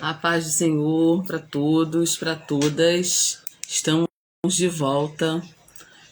A paz do Senhor para todos, para todas. Estamos de volta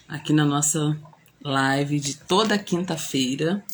aqui na nossa live de toda quinta-feira.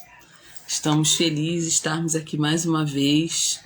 Estamos felizes de estarmos aqui mais uma vez,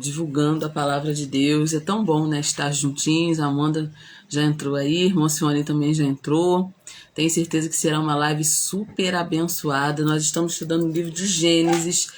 divulgando a palavra de Deus. É tão bom, né, estar juntinhos. A Amanda já entrou aí, irmã Sione também já entrou. Tenho certeza que será uma live super abençoada. Nós estamos estudando o livro de Gênesis.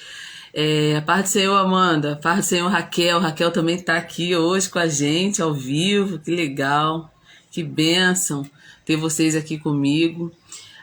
Paz do Senhor, Amanda. Paz do Senhor, Raquel. Raquel também está aqui hoje com a gente, ao vivo. Que legal. Que bênção ter vocês aqui comigo.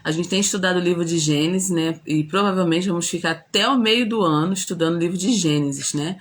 A gente tem estudado o livro de Gênesis, né? E provavelmente vamos ficar até o meio do ano estudando o livro de Gênesis, né?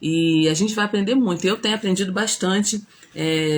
E a gente vai aprender muito. Eu tenho aprendido bastante,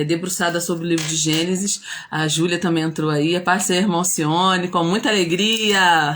debruçada sobre o livro de Gênesis. A Júlia também entrou aí. A parceira irmã Sione, com muita alegria.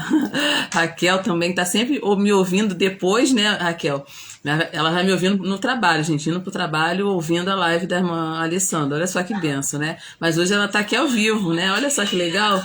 Raquel também está sempre me ouvindo depois, né, Raquel? Ela vai me ouvindo no trabalho, gente. Indo pro trabalho, ouvindo a live da irmã Alessandra. Olha só que benção, né? Mas hoje ela está aqui ao vivo, né? Olha só que legal.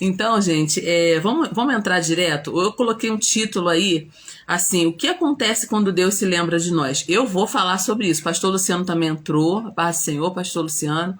Então, gente, vamos entrar direto. Eu coloquei um título aí, assim, o que acontece quando Deus se lembra de nós? Eu vou falar sobre isso. Pastor Luciano também entrou, a paz do Senhor, Pastor Luciano.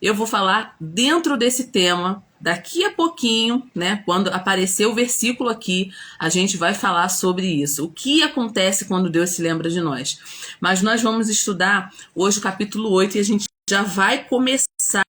Eu vou falar dentro desse tema, daqui a pouquinho, né, quando aparecer o versículo aqui, a gente vai falar sobre isso. O que acontece quando Deus se lembra de nós? Mas nós vamos estudar hoje o capítulo 8 e a gente já vai começar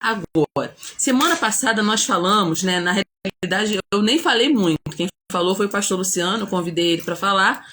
agora. Semana passada nós falamos, né? Na realidade, eu nem falei muito. Quem falou foi o pastor Luciano, eu convidei ele para falar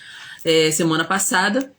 semana passada.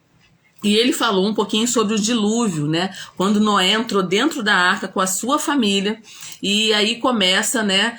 E ele falou um pouquinho sobre o dilúvio, né? Quando Noé entrou dentro da arca com a sua família e aí começa, né,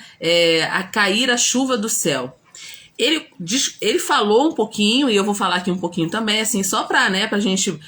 a cair a chuva do céu. Ele falou um pouquinho, e eu vou falar aqui um pouquinho também, assim, só para, né, a gente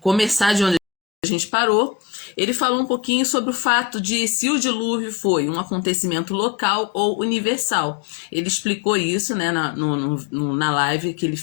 começar de onde a gente parou. Ele falou um pouquinho sobre o fato de se o dilúvio foi um acontecimento local ou universal. Ele explicou isso, né, na live que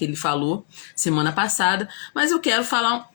ele falou semana passada, mas eu quero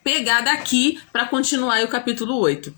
pegar daqui para continuar aí o capítulo 8.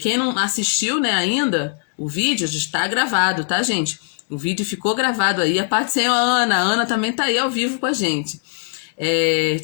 Quem não assistiu, né, ainda, o vídeo já está gravado, tá, gente? O vídeo ficou gravado aí. A parte sem a Ana também tá aí ao vivo com a gente.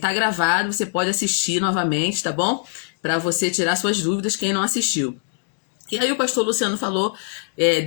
Tá gravado, você pode assistir novamente, tá bom? Para você tirar suas dúvidas, quem não assistiu. E aí o pastor Luciano falou,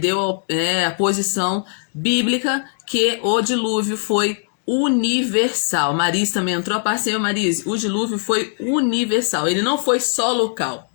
deu a posição bíblica que o dilúvio foi universal. Marise também entrou, parceiro Marise. O dilúvio foi universal, ele não foi só local.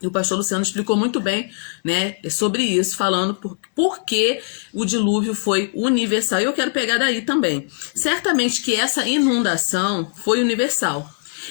E o pastor Luciano explicou muito bem, né, sobre isso, falando por que o dilúvio foi universal. E eu quero pegar daí também. Certamente que essa inundação foi universal.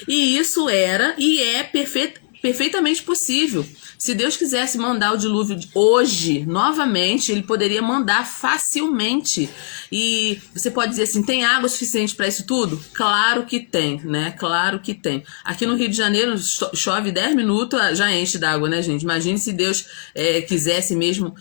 E isso era e é perfeitamente possível. Se Deus quisesse mandar o dilúvio hoje, novamente, ele poderia mandar facilmente. E você pode dizer assim, tem água suficiente para isso tudo? Claro que tem, né? Claro que tem. Aqui no Rio de Janeiro chove 10 minutos, já enche d'água, né, gente? Imagine se Deus quisesse mesmo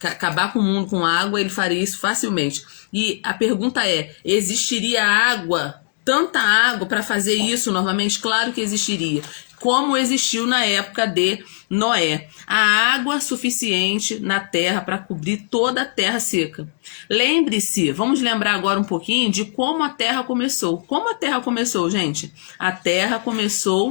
acabar com o mundo com água, ele faria isso facilmente. E a pergunta é, existiria água, tanta água para fazer isso novamente? Claro que existiria. Como existiu na época de Noé. A água suficiente na terra para cobrir toda a terra seca. Lembre-se, vamos lembrar agora um pouquinho de como a terra começou. Como a terra começou, gente? A terra começou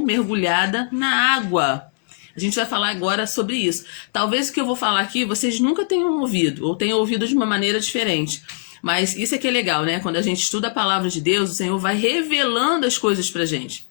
mergulhada na água. A gente vai falar agora sobre isso. Talvez o que eu vou falar aqui vocês nunca tenham ouvido, ou tenham ouvido de uma maneira diferente. Mas isso é que é legal, né? Quando a gente estuda a palavra de Deus, o Senhor vai revelando as coisas pra gente.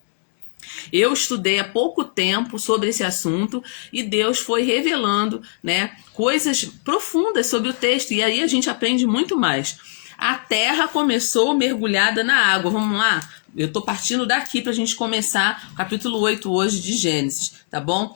Eu estudei há pouco tempo sobre esse assunto e Deus foi revelando, né, coisas profundas sobre o texto, e aí a gente aprende muito mais. A terra começou mergulhada na água. Vamos lá? Eu estou partindo daqui para a gente começar o capítulo 8 hoje de Gênesis, tá bom?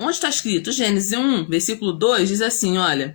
Onde está escrito? Gênesis 1, versículo 2, diz assim, olha...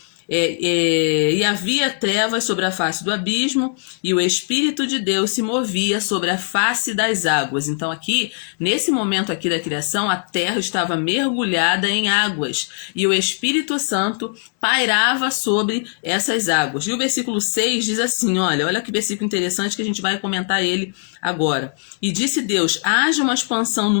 E havia trevas sobre a face do abismo, e o Espírito de Deus se movia sobre a face das águas. Então aqui, nesse momento aqui da criação, a terra estava mergulhada em águas, e o Espírito Santo pairava sobre essas águas. E o versículo 6 diz assim, olha que versículo interessante que a gente vai comentar ele agora. E disse Deus, haja uma expansão no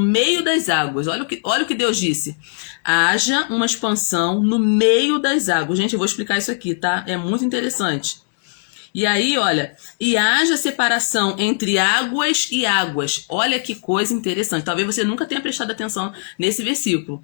meio das águas. Olha o que Deus disse. Haja uma expansão no meio das águas. Gente, eu vou explicar isso aqui, tá? É muito interessante. E aí, olha, e haja separação entre águas e águas. Olha que coisa interessante. Talvez você nunca tenha prestado atenção nesse versículo.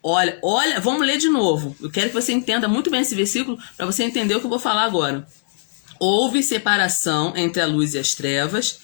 Olha, olha, vamos ler de novo. Eu quero que você entenda muito bem esse versículo para você entender o que eu vou falar agora. Houve separação entre a luz e as trevas.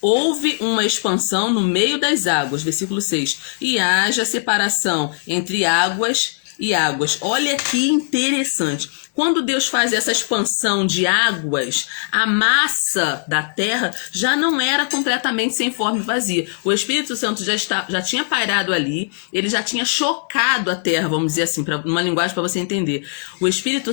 Houve uma expansão no meio das águas. Versículo 6. E haja separação entre águas e águas. Olha que interessante. Quando Deus faz essa expansão de águas, a massa da terra já não era completamente sem forma e vazia. O Espírito Santo já tinha pairado ali, ele já tinha chocado a terra, vamos dizer assim, uma linguagem para você entender. O Espírito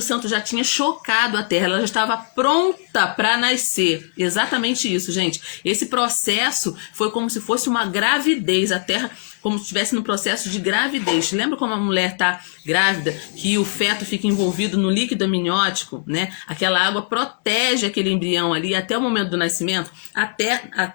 Santo já tinha chocado a terra, ela já estava pronta para nascer. Exatamente isso, gente. Esse processo foi como se fosse uma gravidez. A terra como se estivesse no processo de gravidez. Lembra como a mulher está grávida, que o feto fica envolvido no líquido amniótico, né? Aquela água protege aquele embrião ali até o momento do nascimento.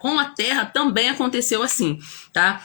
Com a terra também aconteceu assim, tá?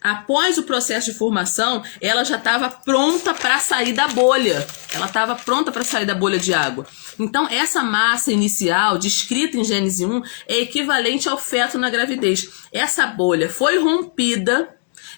Após o processo de formação, ela já estava pronta para sair da bolha. Ela estava pronta para sair da bolha de água. Então, essa massa inicial, descrita em Gênesis 1, é equivalente ao feto na gravidez. Essa bolha foi rompida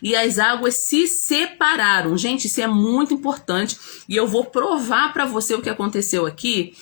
e as águas se separaram. Gente, isso é muito importante e eu vou provar para você o que aconteceu aqui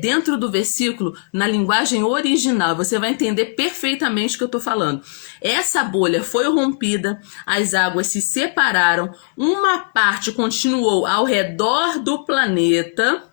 dentro do versículo, na linguagem original. Você vai entender perfeitamente o que eu estou falando. Essa bolha foi rompida, as águas se separaram, uma parte continuou ao redor do planeta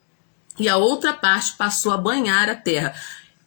e a outra parte passou a banhar a terra.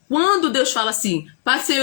Quando Deus fala assim, passei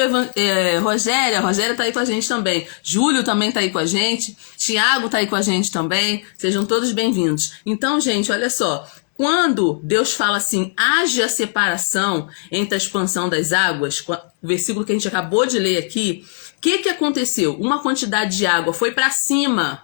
Rogéria tá aí com a gente também, Júlio também tá aí com a gente, Tiago tá aí com a gente também, sejam todos bem-vindos. Então, gente, olha só, quando Deus fala assim, haja separação entre a expansão das águas, o versículo que a gente acabou de ler aqui, o que aconteceu? Uma quantidade de água foi para cima,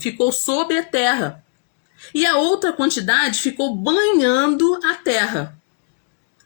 ficou sobre a terra. E a outra quantidade ficou banhando a terra.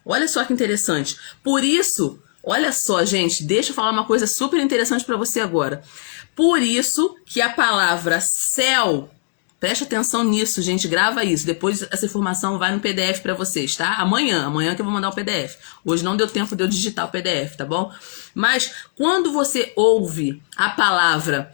Olha só que interessante. Por isso, olha só, gente, deixa eu falar uma coisa super interessante para você agora. Por isso que a palavra céu, preste atenção nisso, gente, grava isso. Depois essa informação vai no PDF para vocês, tá? Amanhã que eu vou mandar o PDF. Hoje não deu tempo de eu digitar o PDF, tá bom? Mas quando você ouve a palavra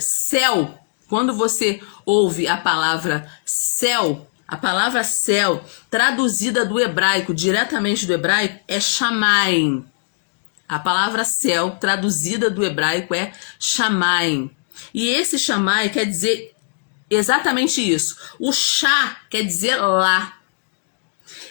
céu, quando você ouve a palavra céu, traduzida do hebraico, diretamente do hebraico, é shamayim. A palavra céu, traduzida do hebraico, é shamayim. E esse shamayim quer dizer exatamente isso. O shá quer dizer lá.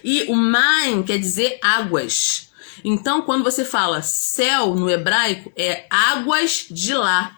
E o maim quer dizer águas. Então, quando você fala céu no hebraico, é águas de lá,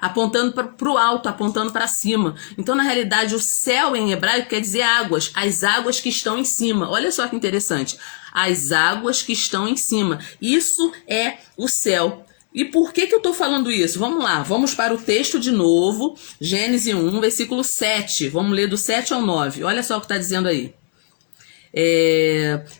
apontando para o alto, apontando para cima. Então, na realidade, o céu em hebraico quer dizer águas, as águas que estão em cima. Olha só que interessante. As águas que estão em cima. Isso é o céu. E por que eu estou falando isso? Vamos lá, vamos para o texto de novo. Gênesis 1, versículo 7. Vamos ler do 7 ao 9. Olha só o que está dizendo aí.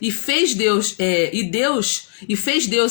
E fez Deus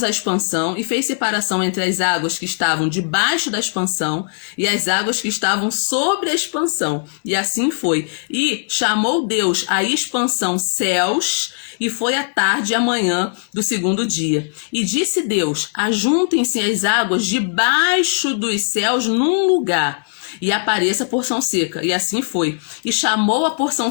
a expansão e fez separação entre as águas que estavam debaixo da expansão e as águas que estavam sobre a expansão, e assim foi. E chamou Deus a expansão céus, e foi a tarde e a manhã do segundo dia. E disse Deus: ajuntem-se as águas debaixo dos céus num lugar, e apareça a porção seca. E assim foi. E chamou a porção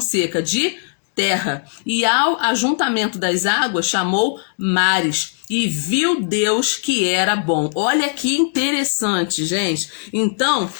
seca de terra, e ao ajuntamento das águas chamou mares, e viu Deus que era bom. Olha que interessante, gente. Então,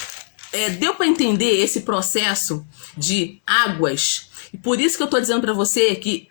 deu para entender esse processo de águas, e por isso que eu estou dizendo para você que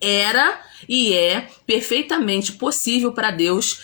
era e é perfeitamente possível para Deus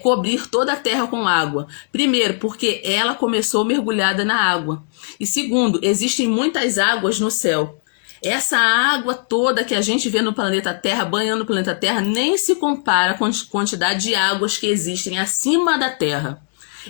cobrir toda a terra com água. Primeiro, porque ela começou mergulhada na água, e segundo, existem muitas águas no céu. Essa água toda que a gente vê no planeta Terra, banhando o planeta Terra, nem se compara com a quantidade de águas que existem acima da Terra.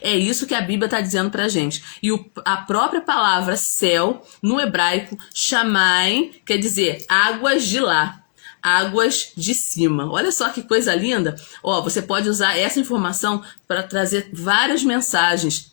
É isso que a Bíblia está dizendo pra gente. E a própria palavra céu, no hebraico, shamayim, quer dizer águas de lá, águas de cima. Olha só que coisa linda. Você pode usar essa informação para trazer várias mensagens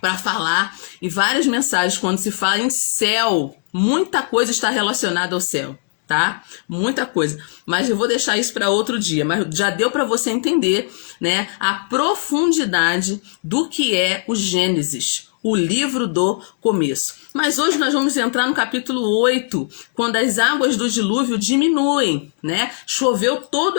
para falar em várias mensagens. Quando se fala em céu, muita coisa está relacionada ao céu, tá? Muita coisa. Mas eu vou deixar isso para outro dia. Mas já deu para você entender, né, a profundidade do que é o Gênesis, o livro do começo. Mas hoje nós vamos entrar no capítulo 8, quando as águas do dilúvio diminuem, né? Choveu todo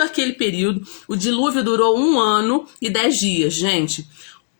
aquele período. O dilúvio durou 1 ano e 10 dias, gente.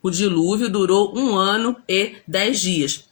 O dilúvio durou 1 ano e 10 dias.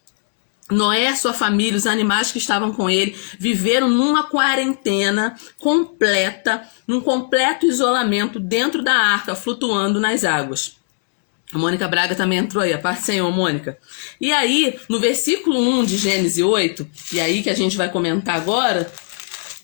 Noé, sua família, os animais que estavam com ele, viveram numa quarentena completa, num completo isolamento dentro da arca, flutuando nas águas. A Mônica Braga também entrou aí, a paz do Senhor, Mônica. E aí, no versículo 1 de Gênesis 8, e aí que a gente vai comentar agora,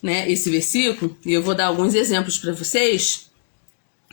né, esse versículo, e eu vou dar alguns exemplos para vocês,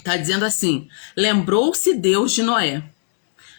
tá dizendo assim: lembrou-se Deus de Noé.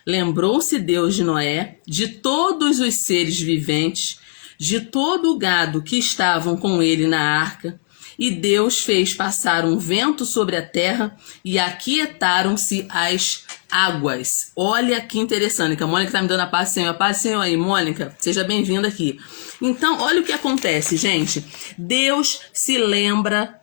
Lembrou-se Deus de Noé, de todos os seres viventes, de todo o gado que estavam com ele na arca, e Deus fez passar um vento sobre a terra e aquietaram-se as águas. Olha que interessante, que a Mônica está me dando a paz do Senhor. A paz do Senhor aí, Mônica, seja bem-vinda aqui. Então, olha o que acontece, gente. Deus se lembra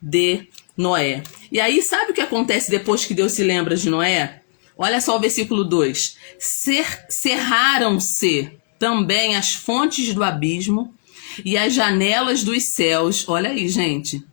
de Noé. E aí, sabe o que acontece depois que Deus se lembra de Noé? Olha só o versículo 2. Cerraram-se também as fontes do abismo e as janelas dos céus. Olha aí, gente.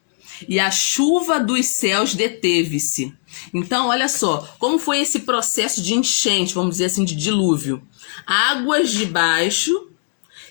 E a chuva dos céus deteve-se. Então, olha só, como foi esse processo de enchente, vamos dizer assim, de dilúvio. Águas de baixo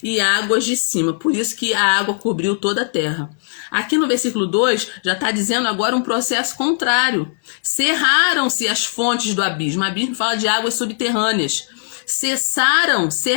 e águas de cima. Por isso que a água cobriu toda a terra. Aqui no versículo 2, já está dizendo agora um processo contrário. Cerraram-se as fontes do abismo. O abismo fala de águas subterrâneas. Cerraram-se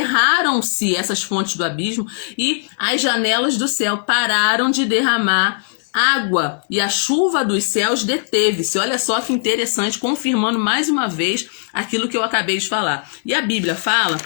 essas fontes do abismo e as janelas do céu pararam de derramar água. E a chuva dos céus deteve-se. Olha só que interessante, confirmando mais uma vez aquilo que eu acabei de falar. E a Bíblia fala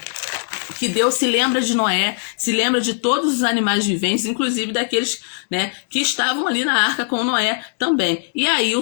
que Deus se lembra de Noé, se lembra de todos os animais viventes, inclusive daqueles, né, que estavam ali na arca com Noé também. E aí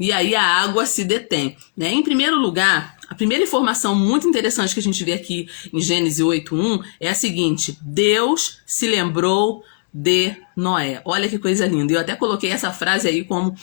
e aí a água se detém, né? Em primeiro lugar, a primeira informação muito interessante que a gente vê aqui em Gênesis 8:1 é a seguinte: Deus se lembrou de Noé. Olha que coisa linda. Eu até coloquei essa frase aí como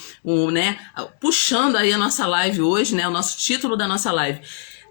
puxando aí a nossa live hoje, né, o nosso título da nossa live.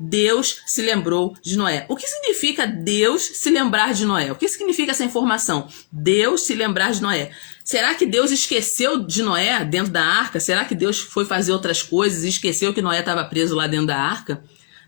Deus se lembrou de Noé. O que significa Deus se lembrar de Noé? O que significa essa informação? Deus se lembrar de Noé. Será que Deus esqueceu de Noé dentro da arca? Será que Deus foi fazer outras coisas e esqueceu que Noé estava preso lá dentro da arca?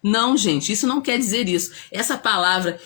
Não, gente, isso não quer dizer isso. Essa palavra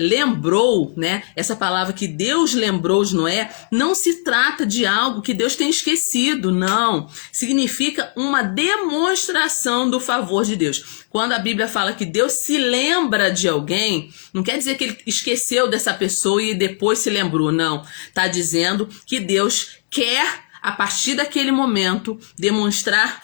lembrou, né? Essa palavra que Deus lembrou de Noé, não se trata de algo que Deus tenha esquecido, não. Significa uma demonstração do favor de Deus. Quando a Bíblia fala que Deus se lembra de alguém, não quer dizer que ele esqueceu dessa pessoa e depois se lembrou, não. Está dizendo que Deus quer, a partir daquele momento, demonstrar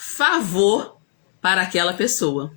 favor para aquela pessoa.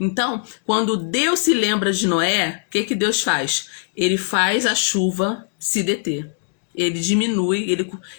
Então, quando Deus se lembra de Noé, o que Deus faz? Ele faz a chuva se deter. Ele diminui,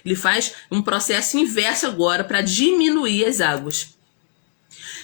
ele faz um processo inverso agora para diminuir as águas.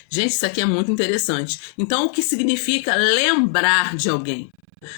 Gente, isso aqui é muito interessante. Então, o que significa lembrar de alguém?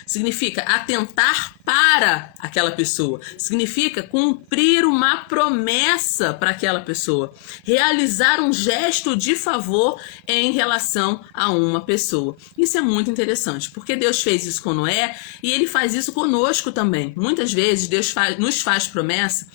Significa atentar para aquela pessoa. Significa cumprir uma promessa para aquela pessoa. Realizar um gesto de favor em relação a uma pessoa. Isso é muito interessante, porque Deus fez isso com Noé e ele faz isso conosco também. Muitas vezes Deus nos faz promessa,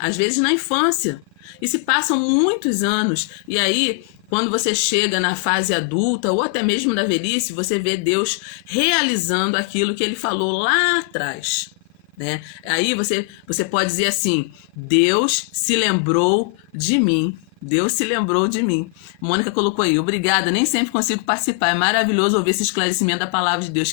às vezes na infância. E se passam muitos anos e aí, quando você chega na fase adulta ou até mesmo na velhice, você vê Deus realizando aquilo que ele falou lá atrás, né? Aí você pode dizer assim: Deus se lembrou de mim. Deus se lembrou de mim. Mônica colocou aí: obrigada, nem sempre consigo participar. É maravilhoso ouvir esse esclarecimento da palavra de Deus.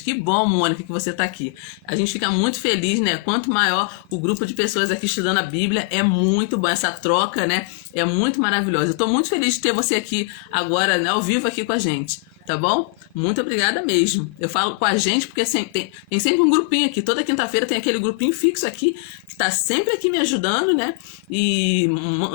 Que bom, Mônica, que você está aqui. A gente fica muito feliz, né? Quanto maior o grupo de pessoas aqui estudando a Bíblia, é muito bom. Essa troca, né? É muito maravilhosa. Eu estou muito feliz de ter você aqui agora, né, ao vivo aqui com a gente. tá bom? Muito obrigada mesmo. Eu falo com a gente porque tem sempre um grupinho aqui. Toda quinta-feira tem aquele grupinho fixo aqui que tá sempre aqui me ajudando, né? E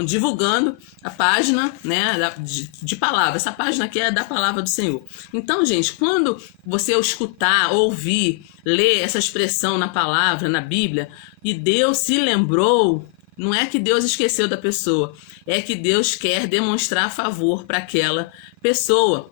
divulgando a página, né? De palavra. Essa página aqui é da palavra do Senhor. Então, gente, quando você escutar, ouvir, ler essa expressão na palavra, na Bíblia, e Deus se lembrou, não é que Deus esqueceu da pessoa, é que Deus quer demonstrar favor para aquela pessoa.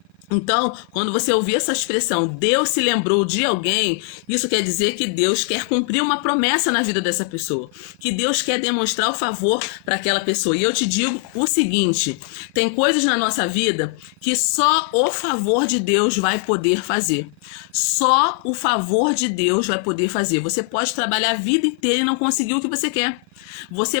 Então, quando você ouvir essa expressão, Deus se lembrou de alguém, isso quer dizer que Deus quer cumprir uma promessa na vida dessa pessoa, que Deus quer demonstrar o favor para aquela pessoa. E eu te digo o seguinte, tem coisas na nossa vida que só o favor de Deus vai poder fazer. Só o favor de Deus vai poder fazer. Você pode trabalhar a vida inteira e não conseguir o que você quer. Você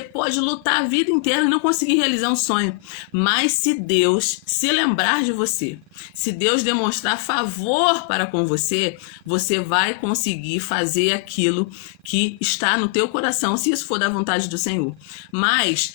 pode lutar a vida inteira e não conseguir realizar um sonho. Mas se Deus se lembrar de você, se Deus demonstrar favor para com você, você vai conseguir fazer aquilo que está no teu coração, se isso for da vontade do Senhor. Mas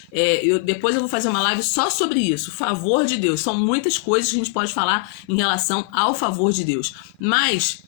depois eu vou fazer uma live só sobre isso, favor de Deus. São muitas coisas que a gente pode falar em relação ao favor de Deus. Mas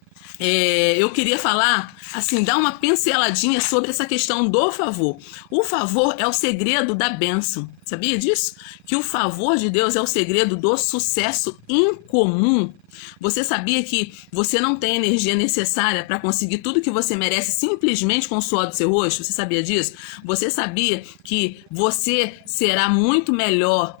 eu queria falar, assim, dar uma pinceladinha sobre essa questão do favor. O favor é o segredo da bênção. Sabia disso? Que o favor de Deus é o segredo do sucesso incomum. Você sabia que você não tem a energia necessária para conseguir tudo que você merece simplesmente com o suor do seu rosto? Você sabia disso? Você sabia que você será muito melhor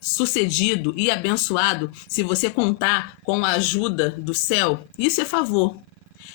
sucedido e abençoado se você contar com a ajuda do céu? Isso é favor.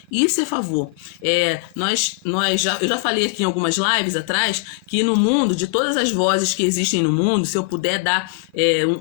Isso é favor. Eu já falei aqui em algumas lives atrás que no mundo, de todas as vozes que existem no mundo, se eu puder dar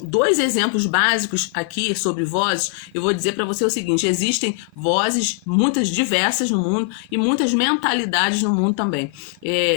2 exemplos básicos aqui sobre vozes, eu vou dizer para você o seguinte: existem vozes, muitas diversas no mundo e muitas mentalidades no mundo também.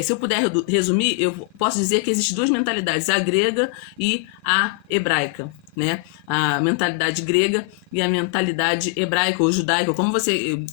Se eu puder resumir, eu posso dizer que existem 2 mentalidades, a grega e a hebraica. Né? A mentalidade grega e a mentalidade hebraica ou judaica, como você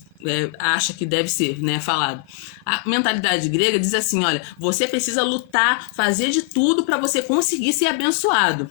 acha que deve ser, né, falado. A mentalidade grega diz assim: olha, você precisa lutar, fazer de tudo para você conseguir ser abençoado.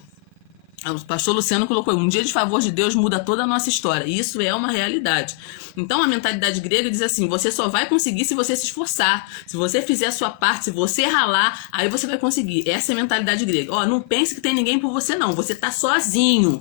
O pastor Luciano colocou: um dia de favor de Deus muda toda a nossa história. E isso é uma realidade. Então a mentalidade grega diz assim: você só vai conseguir se você se esforçar, se você fizer a sua parte, se você ralar, aí você vai conseguir. Essa é a mentalidade grega. Não pense que tem ninguém por você não, você tá sozinho.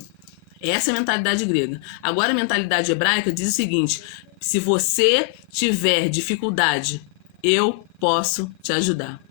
Essa é a mentalidade grega. Agora a mentalidade hebraica diz o seguinte: se você tiver dificuldade, eu posso te ajudar.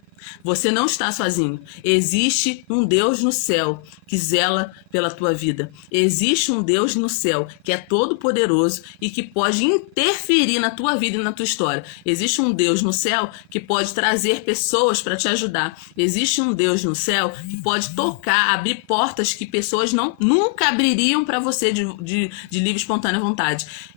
Você não está sozinho. Existe um Deus no céu que zela pela tua vida. Existe um Deus no céu que é todo poderoso e que pode interferir na tua vida e na tua história. Existe um Deus no céu que pode trazer pessoas para te ajudar. Existe um Deus no céu que pode tocar, abrir portas que pessoas nunca abririam para você de livre e espontânea vontade.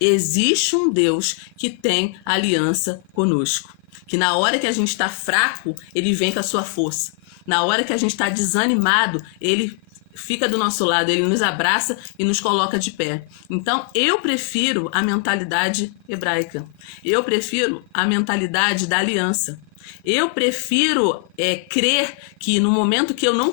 Existe um Deus que tem aliança conosco. Que na hora que a gente está fraco, ele vem com a sua força. Na hora que a gente está desanimado, ele fica do nosso lado, ele nos abraça e nos coloca de pé. Então, eu prefiro a mentalidade hebraica. Eu prefiro a mentalidade da aliança. Eu prefiro crer que no momento que eu não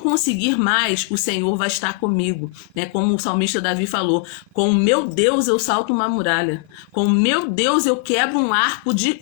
conseguir mais, o Senhor vai estar comigo, né? Como o salmista Davi falou: com o meu Deus eu salto uma muralha, com o meu Deus eu quebro um arco de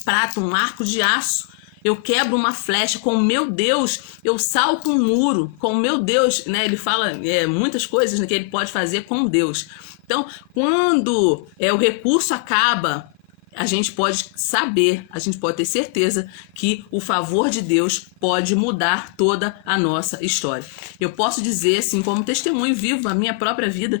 prata, um arco de aço, eu quebro uma flecha, com o meu Deus eu salto um muro, com o meu Deus, né? Ele fala muitas coisas, né, que ele pode fazer com Deus. Então, quando o recurso acaba, a gente pode saber, a gente pode ter certeza que o favor de Deus pode mudar toda a nossa história. Eu posso dizer, assim, como testemunho vivo a minha própria vida,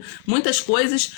muitas coisas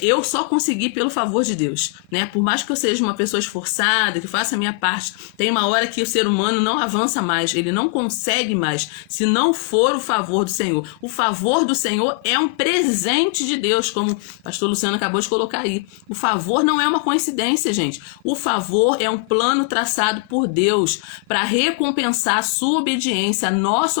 eu só consegui pelo favor de Deus, né? Por mais que eu seja uma pessoa esforçada, que faça a minha parte, tem uma hora que o ser humano não avança mais, ele não consegue mais, se não for o favor do Senhor. O favor do Senhor é um presente de Deus, como o pastor Luciano acabou de colocar aí. O favor não é uma coincidência, gente. O favor é um plano traçado por Deus para recompensar a sua obediência, a nossa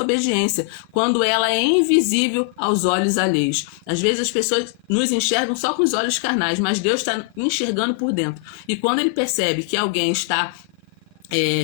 obediência, quando ela é invisível aos olhos alheios. Às vezes as pessoas nos enxergam só com os olhos carnais, mas Deus está enxergando por dentro. E quando ele percebe que alguém está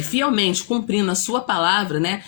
fielmente cumprindo a sua palavra, né?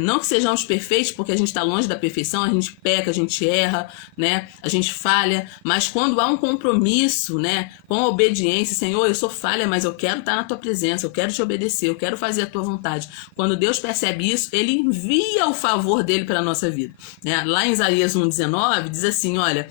Não que sejamos perfeitos, porque a gente está longe da perfeição, a gente peca, a gente erra, né? A gente falha, mas quando há um compromisso, né? Com a obediência, Senhor, eu sou falha, mas eu quero estar na tua presença, eu quero te obedecer, eu quero fazer a tua vontade. Quando Deus percebe isso, ele envia o favor dele para a nossa vida, né? Lá em Isaías 1,19 diz assim, olha,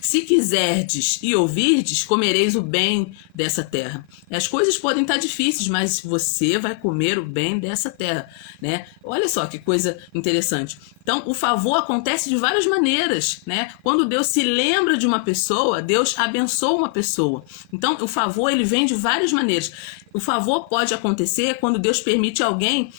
se quiserdes e ouvirdes, comereis o bem dessa terra. As coisas podem estar difíceis, mas você vai comer o bem dessa terra, né? Olha só que coisa interessante. Então, o favor acontece de várias maneiras, né? Quando Deus se lembra de uma pessoa, Deus abençoa uma pessoa. Então, o favor, ele vem de várias maneiras. O favor pode acontecer quando Deus permite alguém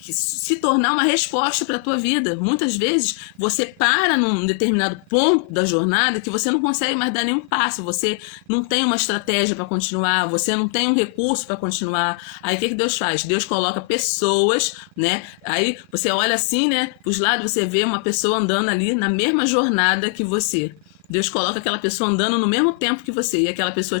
se tornar uma resposta para a tua vida. Muitas vezes você para num determinado ponto da jornada que você não consegue mais dar nenhum passo, você não tem uma estratégia para continuar, você não tem um recurso para continuar. Aí o que Deus faz? Deus coloca pessoas, né? Aí você olha assim, né? Para os lados você vê uma pessoa andando ali na mesma jornada que você. Deus coloca aquela pessoa andando no mesmo tempo que você e aquela pessoa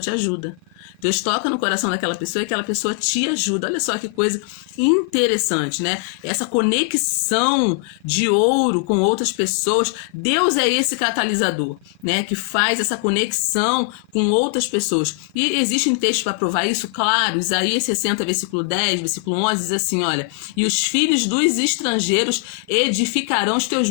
te ajuda. Deus toca no coração daquela pessoa e aquela pessoa te ajuda. Olha só que coisa interessante, né? Essa conexão de ouro com outras pessoas. Deus é esse catalisador, né? Que faz essa conexão com outras pessoas. E existem textos para provar isso? Claro, Isaías 60, versículo 10, versículo 11, diz assim, olha, e os filhos dos estrangeiros edificarão os teus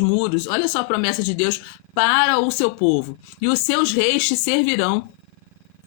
muros. Olha só a promessa de Deus para o seu povo. E os seus reis te servirão.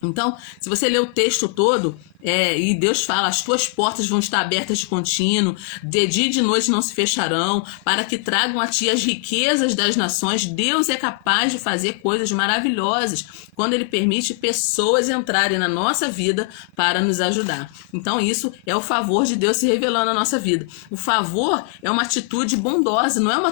Então, se você ler o texto todo, e Deus fala, as tuas portas vão estar abertas de contínuo, de dia e de noite não se fecharão, para que tragam a ti as riquezas das nações. Deus é capaz de fazer coisas maravilhosas quando Ele permite pessoas entrarem na nossa vida para nos ajudar. Então, isso é o favor de Deus se revelando na nossa vida. O favor é uma atitude bondosa, não é uma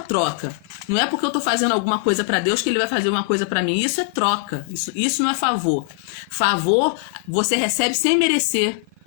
troca. Não é porque eu estou fazendo alguma coisa para Deus que Ele vai fazer uma coisa para mim. Isso é troca. Isso não é favor. Favor você recebe sem merecer.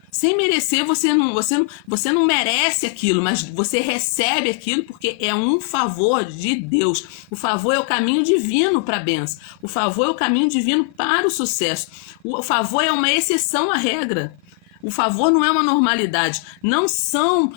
Sem merecer, você não merece aquilo, mas você recebe aquilo porque é um favor de Deus. O favor é o caminho divino para a bênção. O favor é o caminho divino para o sucesso. O favor é uma exceção à regra. O favor não é uma normalidade. Não são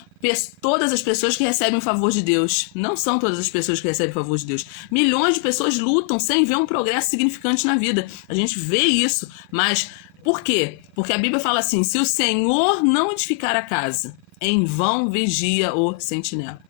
todas as pessoas que recebem o favor de Deus. Não são todas as pessoas que recebem o favor de Deus. Milhões de pessoas lutam sem ver um progresso significante na vida. A gente vê isso, mas por quê? Porque a Bíblia fala assim, se o Senhor não edificar a casa, em vão vigia o sentinela.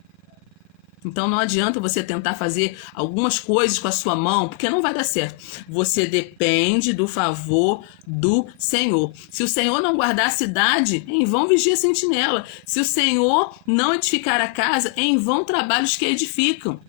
Então não adianta você tentar fazer algumas coisas com a sua mão, porque não vai dar certo. Você depende do favor do Senhor. Se o Senhor não guardar a cidade, em vão vigia a sentinela. Se o Senhor não edificar a casa, em vão trabalhos que edificam.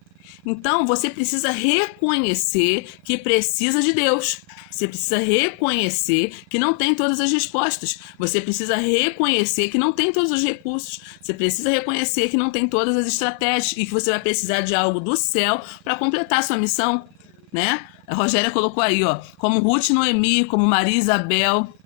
Então você precisa reconhecer que precisa de Deus. Você precisa reconhecer que não tem todas as respostas. Você precisa reconhecer que não tem todos os recursos. Você precisa reconhecer que não tem todas as estratégias e que você vai precisar de algo do céu para completar a sua missão, né? A Rogéria colocou aí, ó, como Ruth e Noemi, como Maria e Isabel,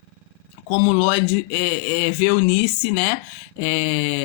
como Lloyd Veunice, né?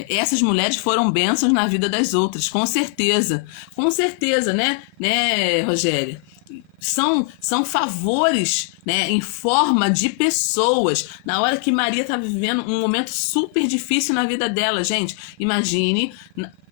Essas mulheres foram bênçãos na vida das outras, com certeza, né, Rogéria? São favores, né, em forma de pessoas. Na hora que Maria estava vivendo um momento super difícil na vida dela, gente, imagine,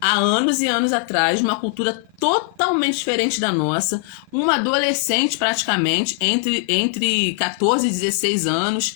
há anos e anos atrás, uma cultura totalmente diferente da nossa, uma adolescente praticamente, entre 14 e 16 anos,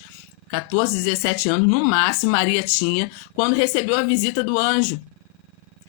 14, 17 anos no máximo, Maria tinha, quando recebeu a visita do anjo,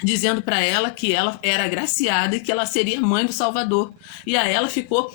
dizendo para ela que ela era agraciada e que ela seria mãe do Salvador. E aí ela ficou,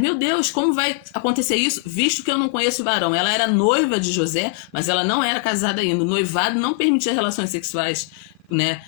meu Deus, como vai acontecer isso? Visto que eu não conheço o varão. Ela era noiva de José, mas ela não era casada ainda. O noivado não permitia relações sexuais, né?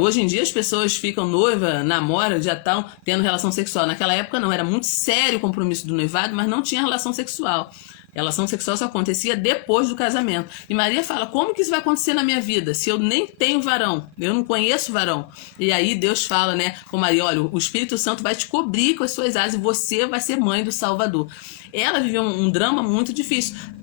Hoje em dia as pessoas ficam noiva, namora, já estão tendo relação sexual. Naquela época não, era muito sério o compromisso do noivado, mas não tinha relação sexual. Relação sexual só acontecia depois do casamento. E Maria fala, como que isso vai acontecer na minha vida? Se eu nem tenho varão, eu não conheço varão. E aí Deus fala, né, com Maria, olha, o Espírito Santo vai te cobrir com as suas asas e você vai ser mãe do Salvador. Ela viveu um drama muito difícil.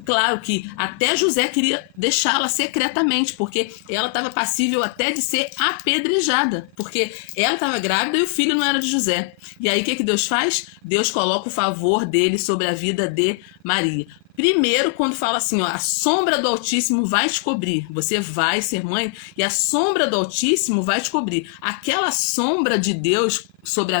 Claro que até José queria deixá-la secretamente, porque ela estava passível até de ser apedrejada, porque ela estava grávida e o filho não era de José. E aí o que Deus faz? Deus coloca o favor dele sobre a vida de Maria. Primeiro, quando fala assim, ó, a sombra do Altíssimo vai te cobrir. Você vai ser mãe e a sombra do Altíssimo vai te cobrir. Aquela sombra de Deus sobre a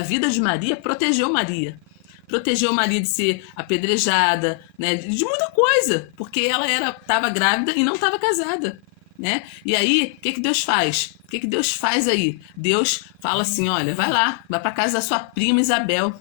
vida de Maria protegeu Maria. Protegeu Maria de ser apedrejada, né, de muita coisa, porque ela estava grávida e não estava casada, né? E aí, o que Deus faz? O que Deus faz aí? Deus fala assim, olha, vai lá, vai para casa da sua prima Isabel.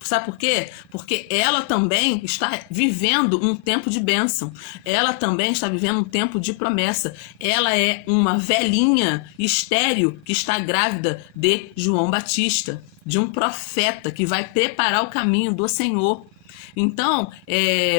Sabe por quê? Porque ela também está vivendo um tempo de bênção. Ela também está vivendo um tempo de promessa. Ela é uma velhinha estéril que está grávida de João Batista, de um profeta que vai preparar o caminho do Senhor. Então,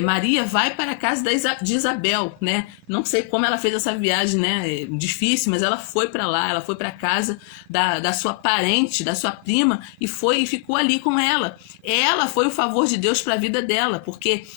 Maria vai para a casa de Isabel, né? Não sei como ela fez essa viagem, né? É difícil, mas ela foi para lá, ela foi para a casa da sua parente, da sua prima, e ficou ali com ela. Ela foi o favor de Deus para a vida dela, porque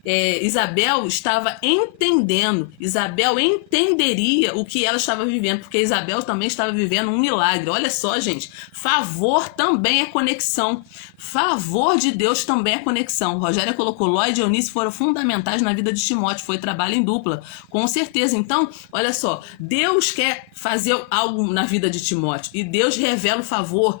Isabel estava entendendo, Isabel entenderia o que ela estava vivendo, porque Isabel também estava vivendo um milagre. Olha só, gente, favor também é conexão, favor de Deus também é conexão. Rogéria colocou, Lloyd e Eunice foram fundamentais na vida de Timóteo, foi trabalho em dupla, com certeza. Então, olha só, Deus quer fazer algo na vida de Timóteo, e Deus revela o favor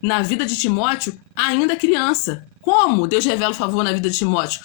na vida de Timóteo ainda criança. Como Deus revela o favor na vida de Timóteo?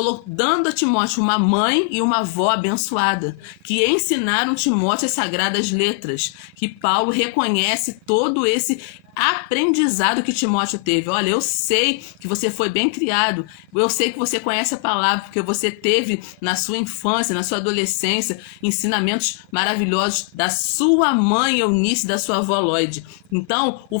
Dando a Timóteo uma mãe e uma avó abençoada, que ensinaram Timóteo as sagradas letras, que Paulo reconhece todo esse aprendizado que Timóteo teve. Olha, eu sei que você foi bem criado, eu sei que você conhece a palavra, porque você teve na sua infância, na sua adolescência, ensinamentos maravilhosos da sua mãe Eunice, da sua avó Lloyd. Então, o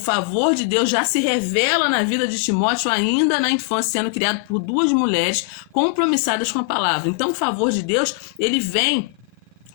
favor de Deus já se revela na vida de Timóteo ainda na infância, sendo criado por duas mulheres compromissadas com a palavra. Então, o favor de Deus, ele vem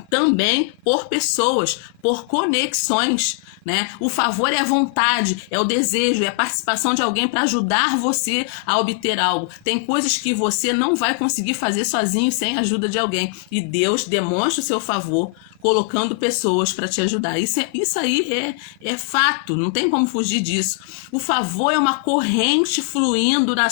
também por pessoas, por conexões, né? O favor é a vontade, é o desejo, é a participação de alguém para ajudar você a obter algo. Tem coisas que você não vai conseguir fazer sozinho sem a ajuda de alguém, e Deus demonstra o seu favor colocando pessoas para te ajudar. Isso aí é fato, não tem como fugir disso. O favor é uma corrente fluindo na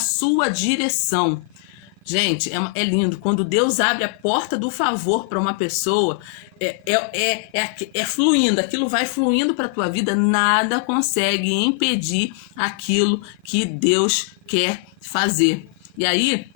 sua direção. Gente, é lindo. Quando Deus abre a porta do favor para uma pessoa, fluindo, aquilo vai fluindo para a tua vida, nada consegue impedir aquilo que Deus quer fazer. E aí,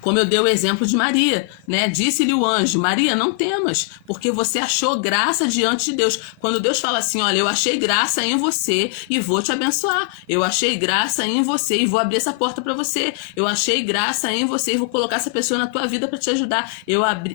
como eu dei o exemplo de Maria, né? Disse-lhe o anjo, Maria, não temas, porque você achou graça diante de Deus. Quando Deus fala assim, olha, eu achei graça em você e vou te abençoar. Eu achei graça em você e vou abrir essa porta para você. Eu achei graça em você e vou colocar essa pessoa na tua vida para te ajudar.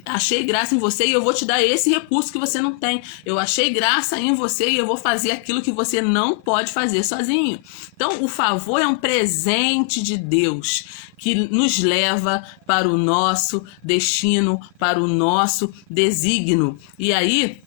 Achei graça em você e eu vou te dar esse recurso que você não tem. Eu achei graça em você e eu vou fazer aquilo que você não pode fazer sozinho. Então, o favor é um presente de Deus que nos leva para o nosso destino, para o nosso desígnio. E aí,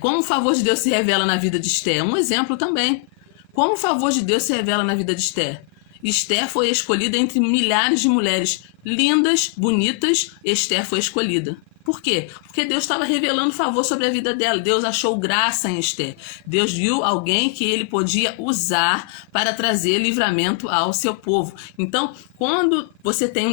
como o favor de Deus se revela na vida de Esther? Um exemplo também. Como o favor de Deus se revela na vida de Esther? Esther foi escolhida entre milhares de mulheres lindas, bonitas. Esther foi escolhida. Por quê? Porque Deus estava revelando favor sobre a vida dela. Deus achou graça em Esther. Deus viu alguém que ele podia usar para trazer livramento ao seu povo. Então, quando você tem um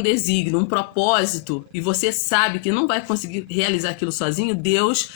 desígnio, um propósito, e você sabe que não vai conseguir realizar aquilo sozinho, Deus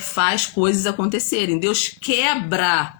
faz coisas acontecerem. Deus quebra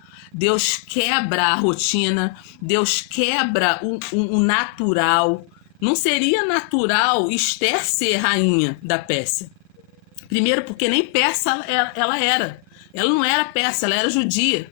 a rotina, Deus quebra o natural. Não seria natural Esther ser rainha da Pérsia. Primeiro porque nem persa ela era. Ela não era persa, ela era judia.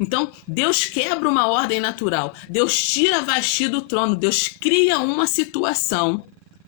Então, Deus quebra uma ordem natural. Deus tira Vasti do trono. Deus cria uma situação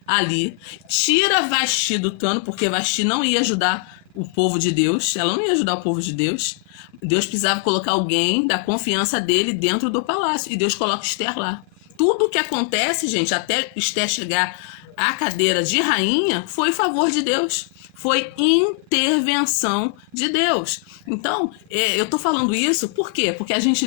ali. Tira Vasti do trono, porque Vasti não ia ajudar o povo de Deus. Ela não ia ajudar o povo de Deus. Deus precisava colocar alguém da confiança dele dentro do palácio. E Deus coloca Esther lá. Tudo que acontece, gente, até Esther chegar à cadeira de rainha, foi favor de Deus. Foi intervenção de Deus. Então, eu tô falando isso por quê? Porque a gente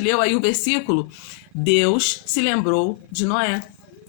leu aí o versículo, Deus se lembrou de Noé.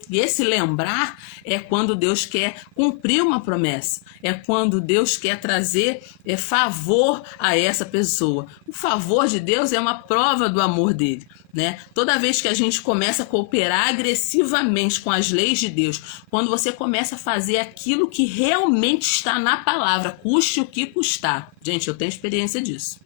E esse lembrar é quando Deus quer cumprir uma promessa. É quando Deus quer trazer favor a essa pessoa. O favor de Deus é uma prova do amor dele, né? Toda vez que a gente começa a cooperar agressivamente com as leis de Deus, quando você começa a fazer aquilo que realmente está na palavra, custe o que custar. Gente, eu tenho experiência disso.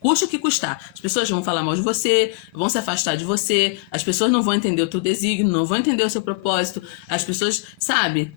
Custe o que custar. As pessoas vão falar mal de você, vão se afastar de você, as pessoas não vão entender o teu desígnio, não vão entender o seu propósito, as pessoas, sabe?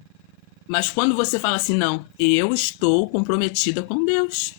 Mas quando você fala assim, não, eu estou comprometida com Deus.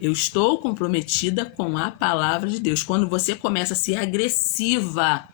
Eu estou comprometida com a palavra de Deus. Quando você começa a ser agressiva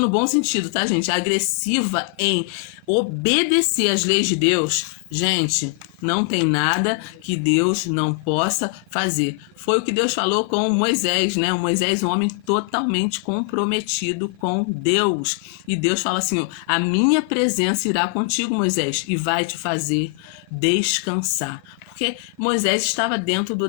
no bom sentido, tá, gente? Agressiva em obedecer às leis de Deus, gente, não tem nada que Deus não possa fazer. Foi o que Deus falou com Moisés, né? O Moisés, um homem totalmente comprometido com Deus. E Deus fala assim, ó, a minha presença irá contigo, Moisés, e vai te fazer descansar. Porque Moisés estava dentro do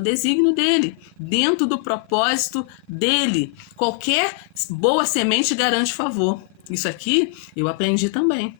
desígnio dele, dentro do propósito dele. Qualquer boa semente garante favor. Isso aqui eu aprendi também.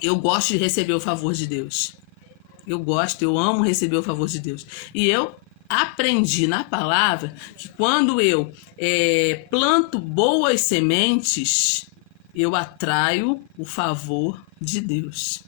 Eu gosto de receber o favor de Deus. Eu amo receber o favor de Deus. E eu aprendi na palavra que quando eu planto boas sementes, eu atraio o favor de Deus.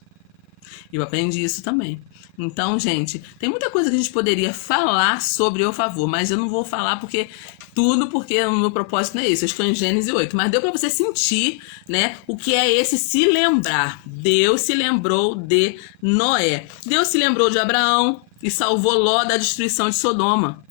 Eu aprendi isso também. Então, gente, tem muita coisa que a gente poderia falar sobre o favor, mas eu não vou falar porque o meu propósito não é isso. Eu estou em Gênesis 8, mas deu para você sentir, né, o que é esse se lembrar. Deus se lembrou de Noé. Deus se lembrou de Abraão e salvou Ló da destruição de Sodoma.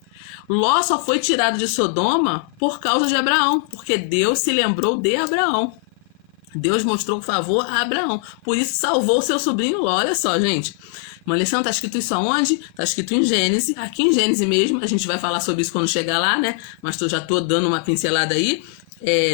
Ló só foi tirado de Sodoma por causa de Abraão, porque Deus se lembrou de Abraão. Deus mostrou favor a Abraão, por isso salvou seu sobrinho Ló. Olha só, gente. Alexandre, tá escrito isso aonde? Tá escrito em Gênesis, aqui em Gênesis mesmo, a gente vai falar sobre isso quando chegar lá, né? Mas já tô dando uma pincelada aí.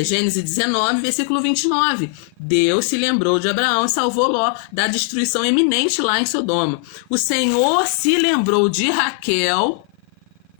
Gênesis 19, versículo 29. Deus se lembrou de Abraão e salvou Ló da destruição eminente lá em Sodoma. O Senhor se lembrou de Raquel,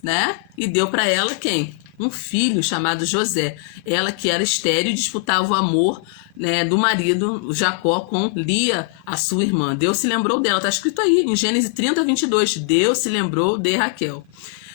né? E deu para ela quem? Um filho chamado José. Ela que era estéril e disputava o amor, né, do marido Jacó com Lia, a sua irmã. Deus se lembrou dela, está escrito aí em Gênesis 30, 22. Deus se lembrou de Raquel.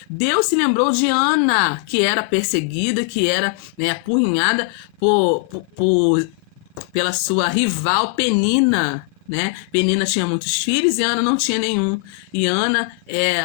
Deus se lembrou de Ana, que era perseguida, que era, né, apurrinhada pela sua rival Penina. Né? Penina tinha muitos filhos e Ana não tinha nenhum. E Ana,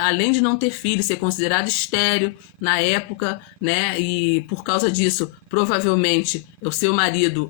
além de não ter filhos, ser considerada estéril na época, né? E por causa disso, provavelmente, o seu marido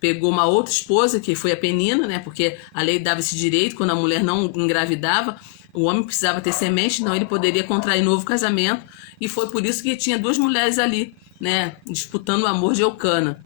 pegou uma outra esposa, que foi a Penina, né? Porque a lei dava esse direito, quando a mulher não engravidava, o homem precisava ter semente, não ele poderia contrair novo casamento. E foi por isso que tinha duas mulheres ali, né? Disputando o amor de Eucana.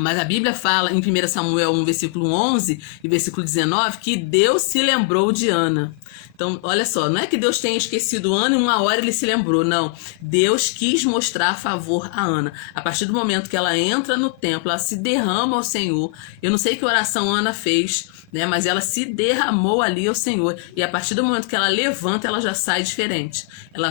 Mas a Bíblia fala em 1 Samuel 1, versículo 11 e versículo 19, que Deus se lembrou de Ana. Então, olha só, não é que Deus tenha esquecido Ana e uma hora ele se lembrou, não. Deus quis mostrar favor a Ana. A partir do momento que ela entra no templo, ela se derrama ao Senhor. Eu não sei que oração Ana fez, né? Mas ela se derramou ali ao Senhor. E a partir do momento que ela levanta, ela já sai diferente. Ela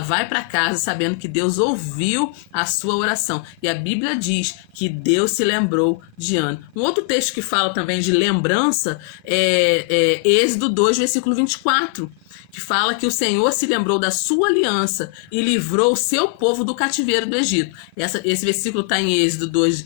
vai para casa sabendo que Deus ouviu a sua oração. E a Bíblia diz que Deus se lembrou de Ana. Um outro texto que fala também de lembrança é Êxodo 2, versículo 24. Que fala que o Senhor se lembrou da sua aliança e livrou o seu povo do cativeiro do Egito. Esse versículo está em Êxodo 2,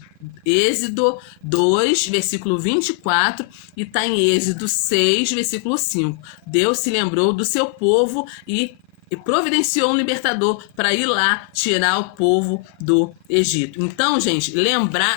versículo 24, e está em Êxodo 6, versículo 5. Deus se lembrou do seu povo e providenciou um libertador para ir lá tirar o povo do Egito. Então, gente,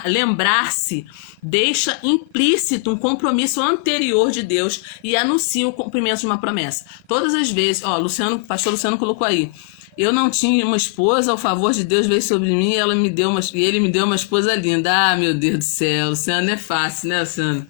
lembrar-se deixa implícito um compromisso anterior de Deus e anuncia o cumprimento de uma promessa. Todas as vezes, o pastor Luciano colocou aí, eu não tinha uma esposa, o favor de Deus veio sobre mim e ele me deu uma esposa linda. Ah, meu Deus do céu, Luciano, é fácil, né, Luciano?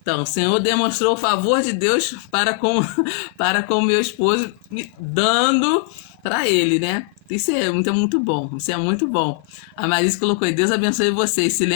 Então, o Senhor demonstrou o favor de Deus para com meu esposo, dando para ele, né? Isso é muito bom. Isso é muito bom. A Marisa colocou aí, Deus abençoe vocês. Se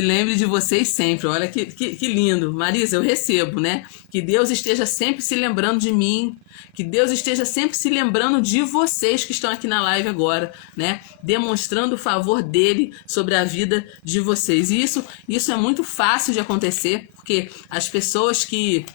lembre de vocês sempre. Olha que lindo. Marisa, eu recebo, né? Que Deus esteja sempre se lembrando de mim. Que Deus esteja sempre se lembrando de vocês que estão aqui na live agora, né? Demonstrando o favor dele sobre a vida de vocês. E isso é muito fácil de acontecer, porque as pessoas que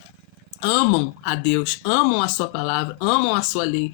amam a Deus, amam a sua palavra, amam a sua lei,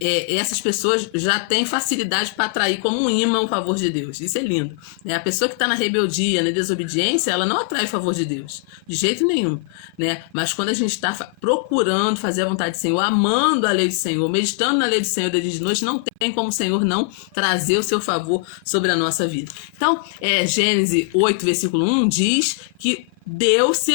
essas pessoas já têm facilidade para atrair como um imã o favor de Deus. Isso é lindo, né? A pessoa que está na rebeldia, na desobediência, ela não atrai o favor de Deus, de jeito nenhum, né? Mas quando a gente está procurando fazer a vontade do Senhor, amando a lei do Senhor, meditando na lei do Senhor de dia e de noite, não tem como o Senhor não trazer o seu favor sobre a nossa vida. Então, Gênesis 8, versículo 1 diz que Deus se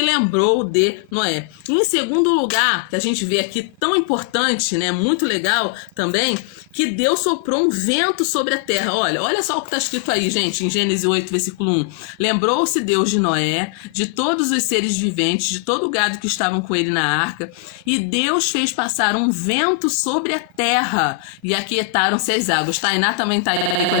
lembrou de Noé. Em segundo lugar, que a gente vê aqui tão importante, né, muito legal também, que Deus soprou um vento sobre a terra. Olha só o que está escrito aí, gente, em Gênesis 8, versículo 1. Lembrou-se Deus de Noé, de todos os seres viventes, de todo o gado que estavam com ele na arca, e Deus fez passar um vento sobre a terra, e aquietaram-se as águas. Tainá também está aí com a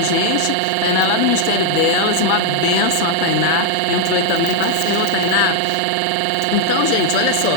gente, Tainá lá no ministério delas, uma bênção a Tainá, entrou aí também, para o Senhor, Tainá. Então, gente, olha só,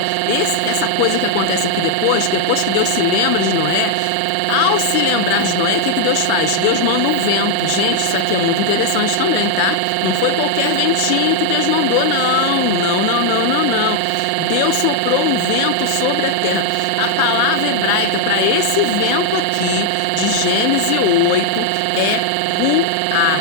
essa coisa que acontece aqui depois que Deus se lembra de Noé, ao se lembrar de Noé, o que Deus faz? Deus manda um vento. Gente, isso aqui é muito interessante também, tá? Não foi qualquer ventinho que Deus mandou, não. Deus soprou um vento sobre a terra. A palavra hebraica para esse vento aqui, de Gênesis 8, é ruá.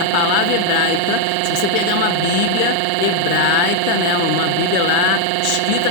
A palavra hebraica, se você pegar uma Bíblia hebraica, né, uma Bíblia lá escrita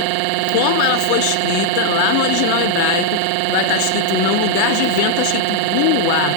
como ela foi escrita lá no original hebraico, vai estar escrito no lugar de vento, está escrito ruá.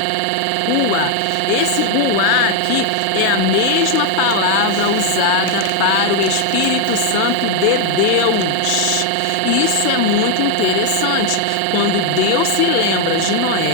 Esse ruá aqui é a mesma palavra usada para o Espírito Santo de Deus. E isso é muito interessante. Quando Deus se lembra de Noé,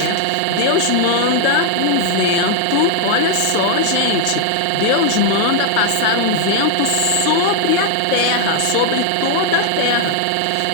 Deus manda um vento. Olha só, gente, Deus manda passar um vento sobre a terra, sobre toda a terra,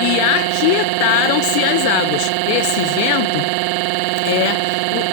e aquietaram-se as águas. Esse vento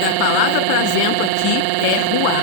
a palavra para vento aqui é ruá,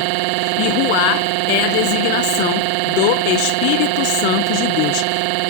e ruá é a designação do Espírito Santo de Deus.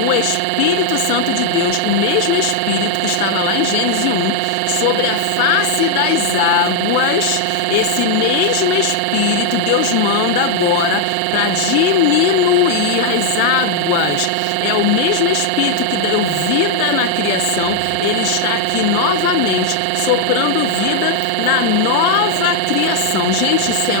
O Espírito Santo de Deus, o mesmo Espírito que estava lá em Gênesis 1, sobre a face das águas, esse mesmo Espírito Deus manda agora para diminuir as águas. É o mesmo Espírito que deu vida na criação, ele está aqui novamente, soprando vida na nova criação. Gente, isso é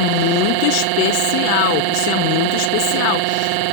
muito especial,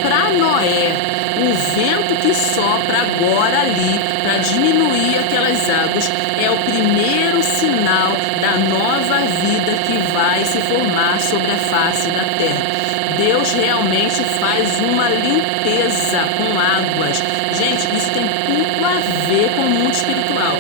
Para Noé, o vento que sopra agora ali para diminuir aquelas águas é o primeiro sinal da nova vida que vai se formar sobre a face da terra. Deus realmente faz uma limpeza com águas. Gente, isso tem tudo a ver com o mundo espiritual.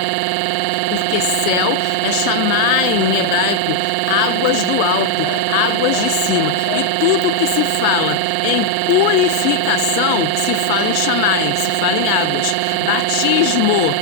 Porque céu é chamai em hebraico águas do alto, águas de cima. E tudo que se fala em purificação se fala em chamai, se fala em águas. Batismo,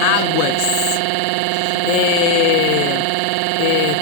águas.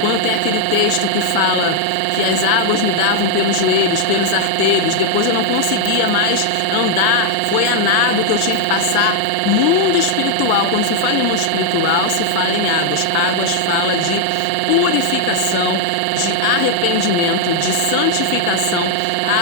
Quando tem aquele texto que fala que as águas me davam pelos joelhos, pelos artelhos, depois eu não conseguia mais andar, foi a nado que eu tinha que passar. Mundo espiritual, quando se fala em mundo espiritual, se fala em águas. Águas fala de purificação, de arrependimento, de santificação.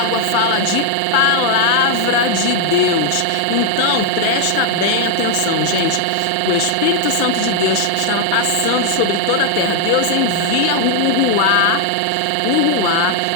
Água fala de palavra de Deus. Então, presta bem atenção, gente. O Espírito Santo de Deus estava passando sobre toda a terra. Deus envia o ruá,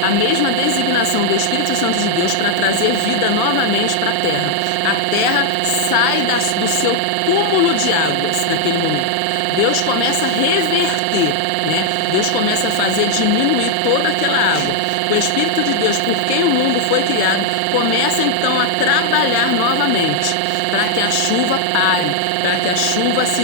a mesma designação do Espírito Santo de Deus para trazer vida novamente para a terra. A terra sai do seu cúmulo de águas naquele momento. Deus começa a reverter, né? Deus começa a fazer diminuir toda aquela água. O Espírito de Deus, por quem o mundo foi criado, começa então a trabalhar novamente para que a chuva pare, para que a chuva se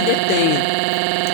detenha.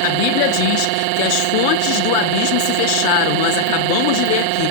A Bíblia diz que as fontes do abismo se fecharam. Nós acabamos de ler aqui.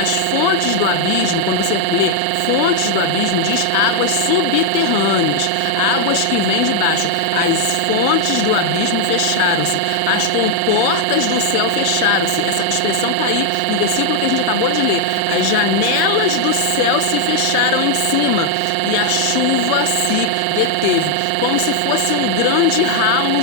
As fontes do abismo, quando você lê fontes do abismo, diz águas subterrâneas, águas que vêm de baixo. As fontes do abismo fecharam-se. As comportas do céu fecharam-se. Essa expressão está aí no versículo que a gente acabou de ler. As janelas do céu se fecharam em cima e a chuva se deteve. Como se fosse um grande ralo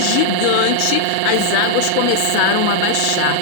gigante, as águas começaram a baixar.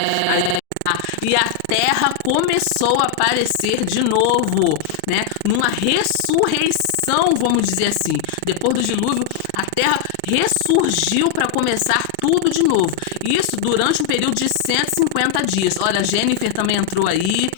E a terra começou a aparecer de novo, né? Numa ressurreição, vamos dizer assim. Depois do dilúvio, a terra ressurgiu para começar tudo de novo. Isso durante um período de 150 dias. Olha, a Jennifer também entrou aí,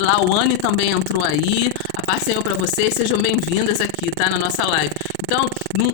Lawane também entrou aí. A paz do Senhor para vocês, sejam bem-vindas aqui, tá? Na nossa live. Então,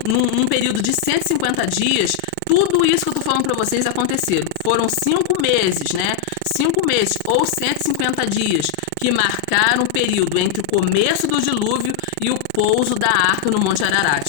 num período de 150 dias, tudo isso que eu tô falando para vocês aconteceram. Foram 5 meses, né? 5 meses ou 150 dias que marcaram o período entre o começo do dilúvio e o pouso da arca no Monte Ararat,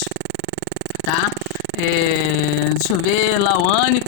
tá? Deixa eu ver, Lawane,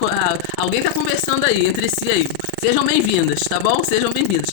alguém tá conversando aí, entre si aí. Sejam bem-vindas, tá bom? Sejam bem-vindas.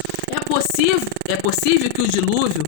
É possível que o dilúvio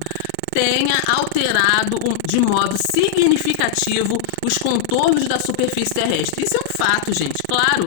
tenha alterado de modo significativo os contornos da superfície terrestre. Isso é um fato, gente. Claro,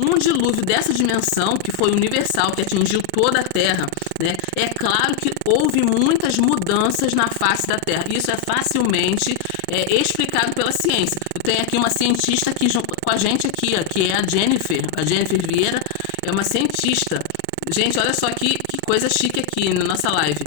um dilúvio dessa dimensão, que foi universal, que atingiu toda a Terra, né? É claro que houve muitas mudanças na face da Terra. Isso é facilmente explicado pela ciência. Eu tenho aqui uma cientista aqui com a gente aqui, ó, que é a Jennifer Vieira, é uma cientista. Gente, olha só que coisa chique aqui na nossa live.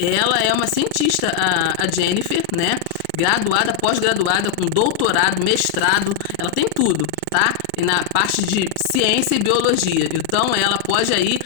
Ela é uma cientista, a Jennifer, né? Graduada, pós-graduada, com doutorado, mestrado, ela tem tudo, tá? E na parte de ciência e biologia. Então, ela pode aí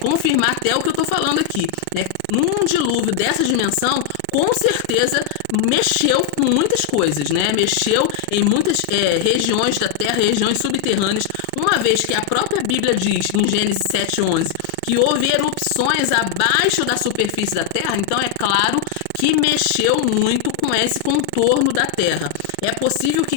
confirmar até o que eu tô falando aqui, né? Num dilúvio dessa dimensão, com certeza mexeu com muitas coisas, né? Mexeu em muitas regiões da Terra, regiões subterrâneas, uma vez que a própria Bíblia diz, em Gênesis 7:11, que houve erupções abaixo da superfície da Terra, então é claro que mexeu muito com esse contorno da Terra. É possível que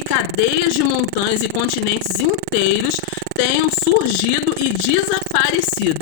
cadeias de montanhas e continentes inteiros tenham surgido e desaparecido,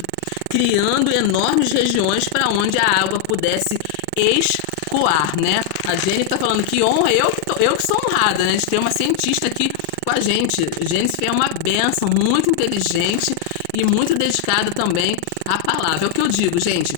criando enormes regiões para onde a água pudesse escoar, né? A Jenny está falando que honra, eu que sou honrada, né, de ter uma cientista aqui com a gente. Jennifer é uma bênção, muito inteligente e muito dedicada também à palavra. É o que eu digo, gente.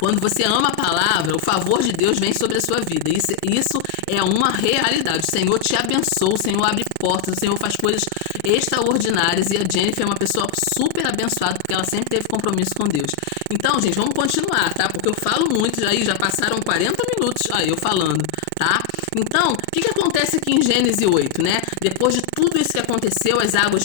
Quando você ama a palavra, o favor de Deus vem sobre a sua vida. Isso é uma realidade. O Senhor te abençoa, o Senhor abre portas, o Senhor faz coisas extraordinárias. E a Jennifer é uma pessoa super abençoada, porque ela sempre teve compromisso com Deus. Então, gente, vamos continuar, tá? Porque eu falo muito, já passaram 40 minutos aí eu falando, tá? Então, o que acontece aqui em Gênesis 8, né? Depois de tudo isso que aconteceu, as águas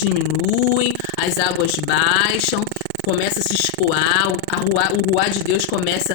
diminuem, as águas baixam, começa a se escoar, o ruar de Deus começa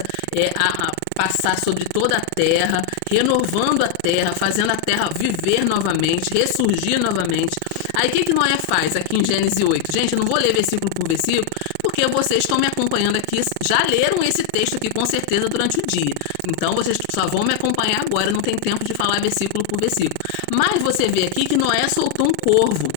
a passar sobre toda a terra, renovando a terra, fazendo a terra viver novamente, ressurgir novamente. Aí o que Noé faz aqui em Gênesis 8? Gente, eu não vou ler versículo por versículo, porque vocês estão me acompanhando aqui, já leram esse texto aqui com certeza durante o dia. Então vocês só vão me acompanhar agora, não tem tempo de falar versículo por versículo. Mas você vê aqui que Noé soltou um corvo,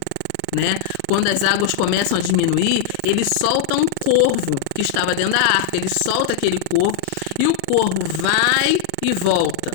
né? Quando as águas começam a diminuir, ele solta um corvo que estava dentro da arca. Ele solta aquele corvo e o corvo vai e volta.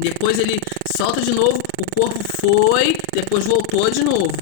Depois ele solta de novo, o corvo foi, depois voltou de novo.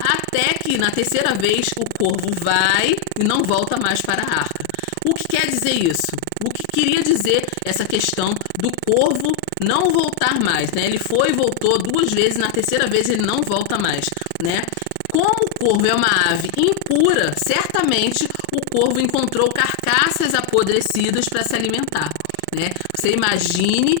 Até que na terceira vez o corvo vai e não volta mais para a arca. O que quer dizer isso? O que queria dizer essa questão do corvo não voltar mais, né? Ele foi e voltou 2 vezes, na terceira vez ele não volta mais, né? Como o corvo é uma ave impura, certamente o corvo encontrou carcaças apodrecidas para se alimentar, né? Você imagine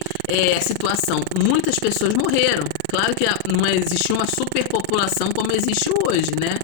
a situação. Muitas pessoas morreram. Claro que não existia uma superpopulação como existe hoje, né?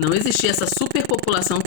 Não existia essa superpopulação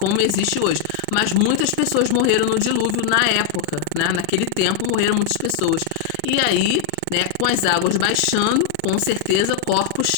como existe hoje. Mas muitas pessoas morreram no dilúvio na época, né? Naquele tempo morreram muitas pessoas. E aí, né, com as águas baixando, com certeza corpos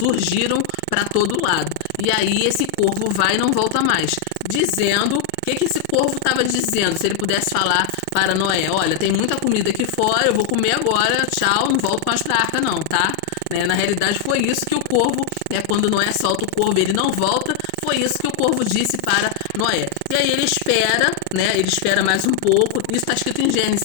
surgiram para todo lado. E aí esse corvo vai e não volta mais. Dizendo, o que esse corvo estava dizendo? Se ele pudesse falar para Noé, olha, tem muita comida aqui fora, eu vou comer agora, tchau, não volto mais para a arca não, tá? Né? Na realidade foi isso que o corvo, quando Noé solta o corvo, ele não volta, foi isso que o corvo disse para Noé. E aí ele espera, né? Ele espera mais um pouco. Isso está escrito em Gênesis,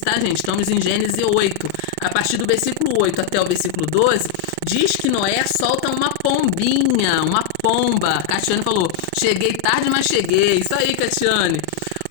tá, gente? Estamos em Gênesis 8. A partir do versículo 8 até o versículo 12, diz que Noé solta uma pombinha, uma pomba. A Catiane falou, cheguei tarde, mas cheguei. Isso aí, Catiane.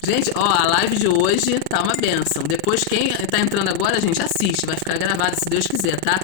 Gente, ó, a live de hoje tá uma bênção. Depois, quem tá entrando agora, gente, assiste. Vai ficar gravada, se Deus quiser, tá?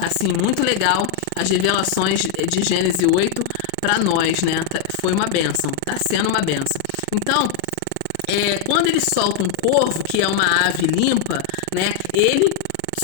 Assim, muito legal as revelações de Gênesis 8 para nós, né? Foi uma bênção. Tá sendo uma bênção. Então, quando ele solta um corvo, que é uma ave limpa, né? Ele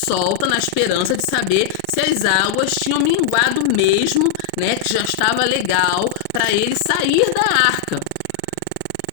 solta na esperança de saber se as águas tinham minguado mesmo, né? Que já estava legal para ele sair da arca.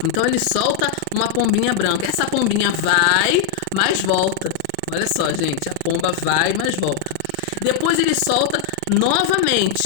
Então ele solta uma pombinha branca. Essa pombinha vai, mas volta. Olha só, gente, a pomba vai, mas volta. Depois ele solta novamente.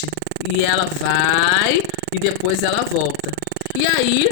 E ela vai e depois ela volta. E aí,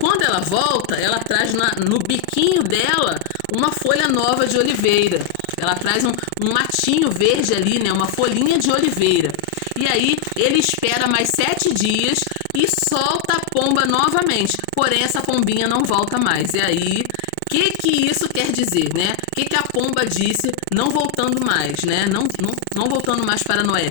quando ela volta, ela traz no biquinho dela uma folha nova de oliveira. Ela traz um matinho verde ali, né? Uma folhinha de oliveira. E aí ele espera mais 7 dias e solta a pomba novamente. Porém, essa pombinha não volta mais. E aí, o que isso quer dizer, né? O que a pomba disse não voltando mais, né? Não voltando mais para Noé. O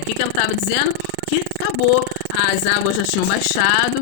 que ela estava dizendo? Que acabou. As águas já tinham baixado.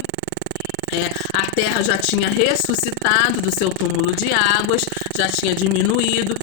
A terra já tinha ressuscitado do seu túmulo de águas, já tinha diminuído.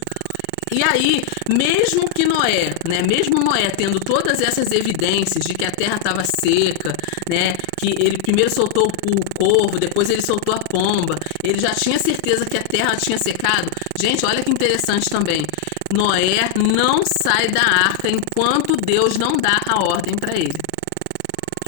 E aí, mesmo que Noé, né, mesmo Noé tendo todas essas evidências de que a terra estava seca, né, que ele primeiro soltou o corvo, depois ele soltou a pomba, ele já tinha certeza que a terra tinha secado. Gente, olha que interessante também. Noé não sai da arca enquanto Deus não dá a ordem para ele.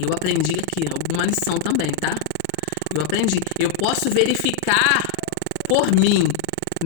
Eu aprendi aqui alguma lição também, tá? Eu aprendi. Eu posso verificar por mim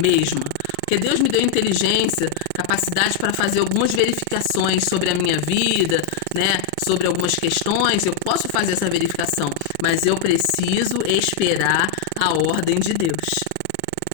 mesma. Porque Deus me deu inteligência, capacidade para fazer algumas verificações sobre a minha vida, né? Sobre algumas questões. Eu posso fazer essa verificação, mas eu preciso esperar a ordem de Deus.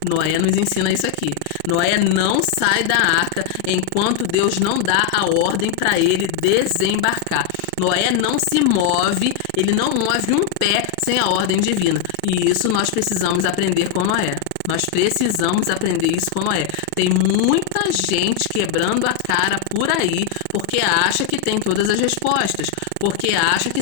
Noé nos ensina isso aqui. Noé não sai da arca enquanto Deus não dá a ordem para ele desembarcar. Noé não se move, ele não move um pé sem a ordem divina. E isso nós precisamos aprender com Noé. Nós precisamos aprender isso com Noé. Tem muita gente quebrando a cara por aí porque acha que tem todas as respostas, porque acha que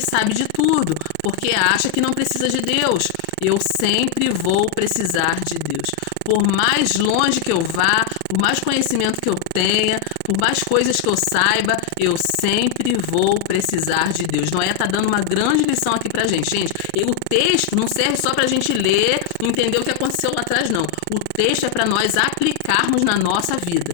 sabe de tudo, porque acha que não precisa de Deus. Eu sempre vou precisar de Deus. Por mais longe que eu vá, por mais conhecimento que eu tenha, por mais coisas que eu saiba, eu sempre vou precisar de Deus. Noé está dando uma grande lição aqui pra gente. Gente, o texto não serve só pra gente ler e entender o que aconteceu lá atrás, não. O texto é para nós aplicarmos na nossa vida.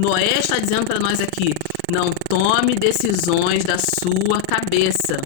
Noé está dizendo para nós aqui, não tome decisões da sua cabeça.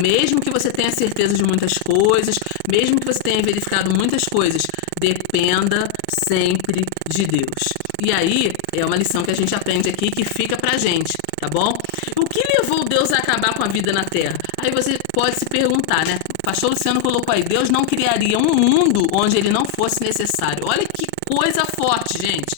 Mesmo que você tenha certeza de muitas coisas, mesmo que você tenha verificado muitas coisas, dependa sempre de Deus. E aí, é uma lição que a gente aprende aqui que fica pra gente, tá bom? O que levou Deus a acabar com a vida na Terra? Aí você pode se perguntar, né? O pastor Luciano colocou aí, Deus não criaria um mundo onde ele não fosse necessário. Olha que coisa forte, gente.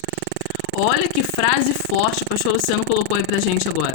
Olha que frase forte o pastor Luciano colocou aí pra gente agora.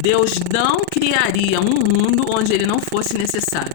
Deus não criaria um mundo onde ele não fosse necessário.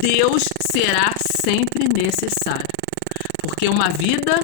Deus será sempre necessário. Porque uma vida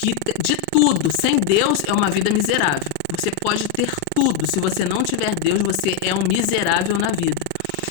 que de tudo, sem Deus, é uma vida miserável. Você pode ter tudo, se você não tiver Deus, você é um miserável na vida.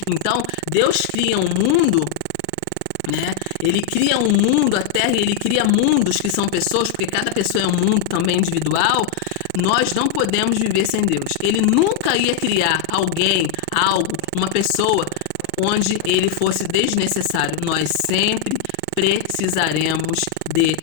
Então, Deus cria um mundo, né? Ele cria um mundo, a Terra, ele cria mundos que são pessoas, porque cada pessoa é um mundo também individual. Nós não podemos viver sem Deus. Ele nunca ia criar alguém, algo, uma pessoa onde ele fosse desnecessário. Nós sempre precisaremos de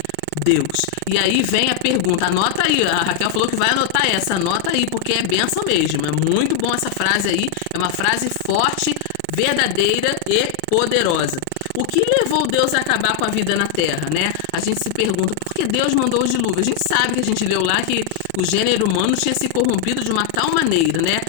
Deus. E aí vem a pergunta, anota aí, a Raquel falou que vai anotar essa, anota aí, porque é bênção mesmo, é muito bom essa frase aí, é uma frase forte, verdadeira e poderosa. O que levou Deus a acabar com a vida na Terra, né? A gente se pergunta, por que Deus mandou o dilúvio? A gente sabe que a gente leu lá que o gênero humano tinha se corrompido de uma tal maneira, né?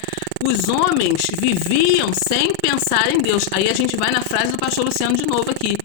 Os homens viviam sem pensar em Deus. Aí a gente vai na frase do pastor Luciano de novo aqui.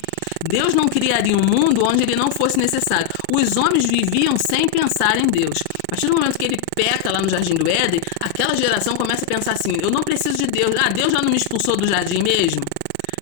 Deus não criaria um mundo onde ele não fosse necessário. Os homens viviam sem pensar em Deus. A partir do momento que ele peca lá no Jardim do Éden, aquela geração começa a pensar assim, eu não preciso de Deus. Ah, Deus já não me expulsou do jardim mesmo?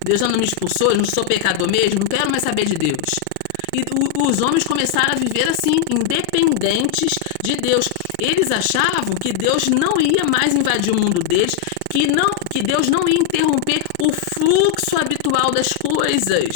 Deus já não me expulsou? Eu não sou pecador mesmo? Não quero mais saber de Deus. E os homens começaram a viver assim, independentes de Deus. Eles achavam que Deus não ia mais invadir o mundo deles, que Deus não ia interromper o fluxo habitual das coisas,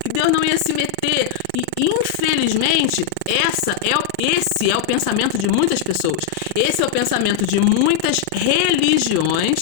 que Deus não ia se meter. E infelizmente esse é o pensamento de muitas pessoas. Esse é o pensamento de muitas religiões,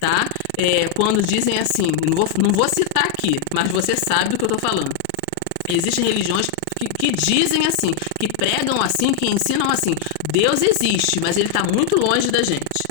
tá? Quando dizem assim, não vou citar aqui, mas você sabe do que eu estou falando. Existem religiões que dizem assim, que pregam assim, que ensinam assim: Deus existe, mas ele está muito longe da gente.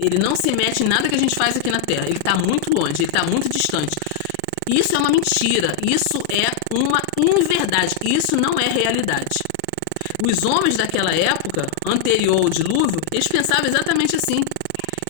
Ele não se mete em nada que a gente faz aqui na Terra. Ele está muito longe, ele está muito distante. Isso é uma mentira, isso é uma inverdade, isso não é realidade. Os homens daquela época, anterior ao dilúvio, eles pensavam exatamente assim: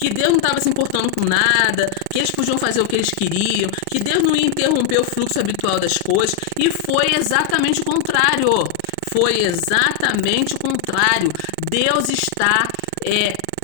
que Deus não estava se importando com nada, que eles podiam fazer o que eles queriam, que Deus não ia interromper o fluxo habitual das coisas, e foi exatamente o contrário. Foi exatamente o contrário. Deus está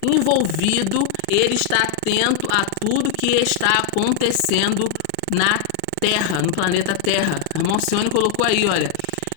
envolvido, ele está atento a tudo que está acontecendo na Terra, no planeta Terra. A irmã Alcione colocou aí, olha.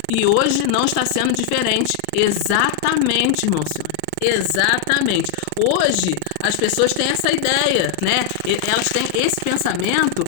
E hoje não está sendo diferente. Exatamente, irmão Alcione. Exatamente. Hoje as pessoas têm essa ideia, né? Elas têm esse pensamento,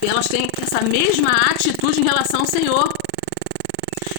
elas têm essa mesma atitude em relação ao Senhor.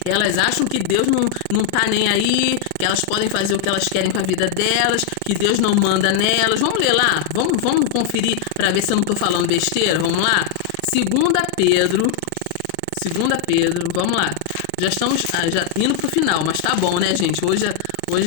Elas acham que Deus não tá nem aí, que elas podem fazer o que elas querem com a vida delas, que Deus não manda nelas. Vamos ler lá? Vamos conferir para ver se eu não estou falando besteira? Vamos lá? 2 Pedro, vamos lá. Já estamos já indo pro final, mas tá bom, né, gente? Hoje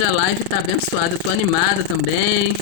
a live tá abençoada, eu tô animada também.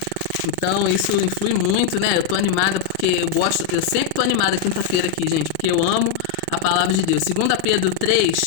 Então isso influi muito, né? Eu tô animada porque eu sempre tô animada quinta-feira aqui, gente, porque eu amo a palavra de Deus. 2 Pedro 3,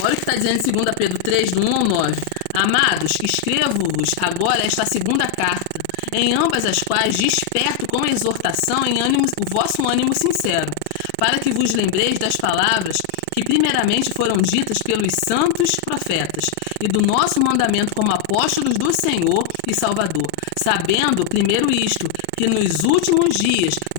olha o que está dizendo em 2 Pedro 3, do 1 ao 9. Amados, escrevo-vos agora esta segunda carta, em ambas as quais desperto com exortação em o vosso ânimo sincero, para que vos lembreis das palavras que primeiramente foram ditas pelos santos profetas, e do nosso mandamento como apóstolos do Senhor e Salvador, sabendo, primeiro isto, que nos últimos dias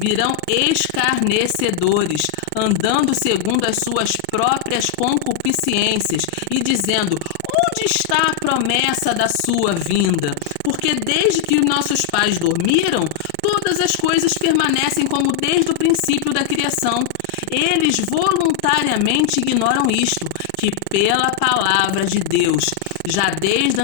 virão escarnecedores, andando segundo as suas próprias concupiscências, e dizendo: onde está a promessa da sua vinda? Porque desde que nossos pais dormiram, todas as coisas permanecem como desde o princípio da criação. Eles voluntariamente ignoram isto, que pela palavra de Deus, já desde a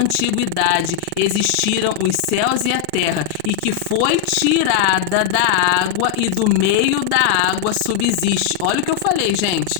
antiguidade, existiram os céus e a terra, e que foi tirada da água e do meio da água subsiste. Olha o que eu falei, gente.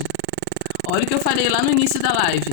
Olha o que eu falei lá no início da live.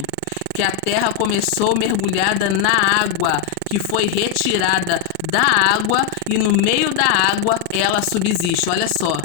Que a terra começou mergulhada na água, que foi retirada da água e no meio da água ela subsiste. Olha só,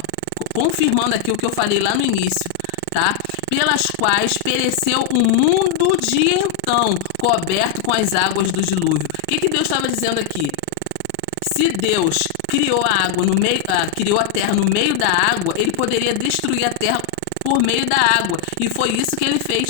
confirmando aqui o que eu falei lá no início, tá? Pelas quais pereceu o mundo de então, coberto com as águas do dilúvio. O que Deus estava dizendo aqui? Se Deus criou a água criou a terra no meio da água, ele poderia destruir a terra por meio da água. E foi isso que ele fez.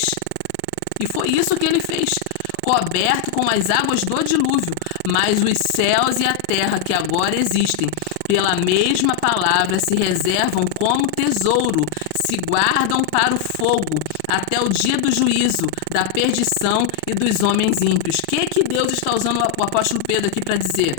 Coberto com as águas do dilúvio, mas os céus e a terra que agora existem, pela mesma palavra se reservam como tesouro, se guardam para o fogo, até o dia do juízo, da perdição e dos homens ímpios. O que Deus está usando o apóstolo Pedro aqui para dizer?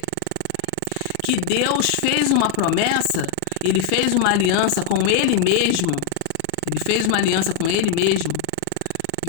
Que Deus fez uma promessa, ele fez uma aliança com ele mesmo.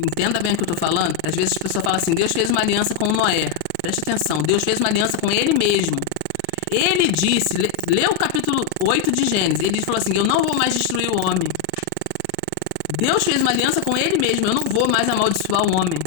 Entenda bem o que eu estou falando. Às vezes as pessoas falam assim: Deus fez uma aliança com Noé. Preste atenção, Deus fez uma aliança com ele mesmo. Ele disse, lê o capítulo 8 de Gênesis, ele falou assim: eu não vou mais destruir o homem. Deus fez uma aliança com ele mesmo: eu não vou mais amaldiçoar o homem.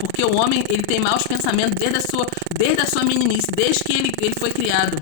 Porque o homem, ele tem maus pensamentos desde a sua meninice, desde que ele foi criado.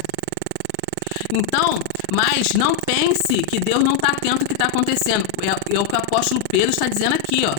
Então, mas não pense que Deus não está atento ao que está acontecendo. É o que o apóstolo Pedro está dizendo aqui, ó.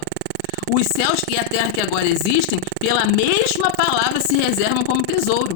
Os céus e a terra que agora existem, pela mesma palavra se reservam como tesouro.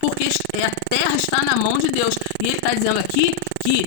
Porque a terra está na mão de Deus. E ele está dizendo aqui que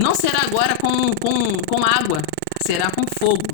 não será agora com água, será com fogo.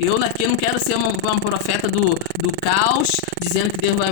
Eu não quero ser uma profeta do caos, dizendo que Deus vai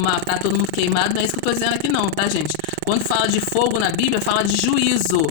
matar todo mundo queimado. Não é isso que eu estou dizendo aqui não, tá, gente? Quando fala de fogo na Bíblia, fala de juízo.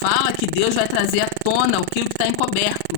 Fala que Deus vai trazer à tona aquilo que está encoberto.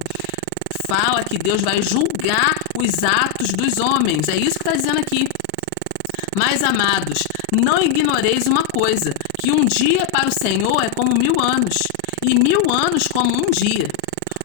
Fala que Deus vai julgar os atos dos homens. É isso que está dizendo aqui. Mas, amados, não ignoreis uma coisa, que um dia para o Senhor é como 1000 anos, e 1000 anos como um dia.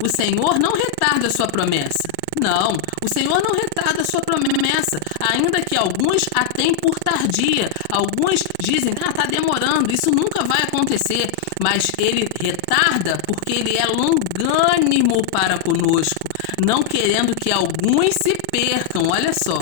O Senhor não retarda a sua promessa. Não, o Senhor não retarda a sua promessa, ainda que alguns a têm por tardia. Alguns dizem, está demorando, isso nunca vai acontecer. Mas ele retarda porque ele é longânimo para conosco, não querendo que alguns se percam, olha só,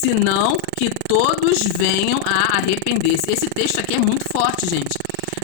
senão que todos venham a arrepender-se. Esse texto aqui é muito forte, gente.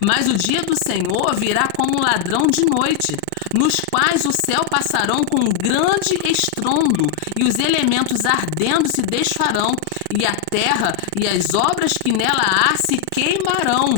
Mas o dia do Senhor virá como ladrão de noite, nos quais o céu passarão com um grande estrondo, e os elementos ardendo se desfarão, e a terra e as obras que nela há se queimarão.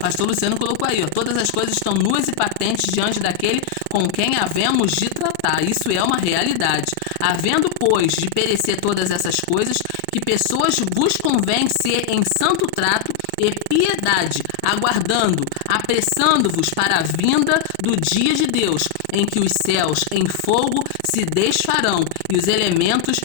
Pastor Luciano colocou aí, todas as coisas estão nuas e patentes diante daquele com quem havemos de tratar. Isso é uma realidade. Havendo, pois, de perecer todas essas coisas, que pessoas vos convém ser em santo trato e piedade, aguardando, apressando-vos para a vinda do dia de Deus, em que os céus em fogo se desfarão e os elementos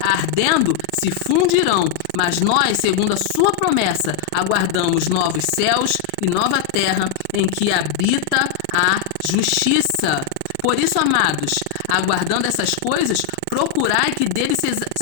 ardendo se fundirão. Mas nós, segundo a sua promessa, aguardamos novos céus e nova terra em que habita a justiça. Por isso, amados, aguardando essas coisas, procurai que dele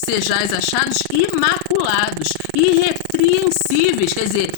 sejais achados imaculados, irrepreensíveis, quer dizer,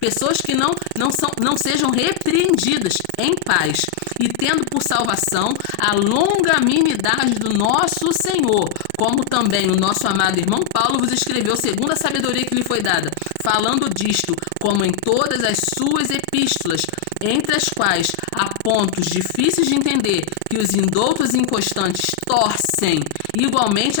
pessoas que não sejam repreendidas, em paz, e tendo por salvação a longanimidade do nosso Senhor, como também o nosso amado irmão Paulo vos escreveu segundo a sabedoria que lhe foi dada, falando disto, como em todas as suas epístolas, entre as quais há pontos difíceis de entender, que os indoutos e inconstantes torcem, igualmente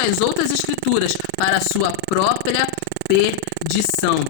as outras escrituras, para a sua própria perdição.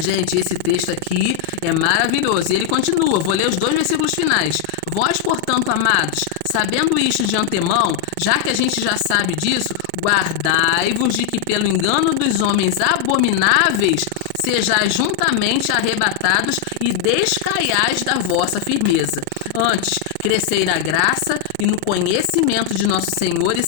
Gente, esse texto aqui é maravilhoso. E ele continua, vou ler os 2 versículos finais. Vós, portanto, amados, sabendo isto de antemão, já que a gente já sabe disso, guardai-vos de que pelo engano dos homens abomináveis sejais juntamente arrebatados e descaiais da vossa firmeza. Antes, crescei na graça e no conhecimento de nosso Senhor e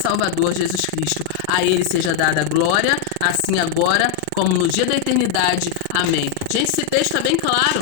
Salvador Jesus Cristo. A ele seja dada a glória, assim agora como no dia da eternidade. Amém. Gente, esse texto está bem claro.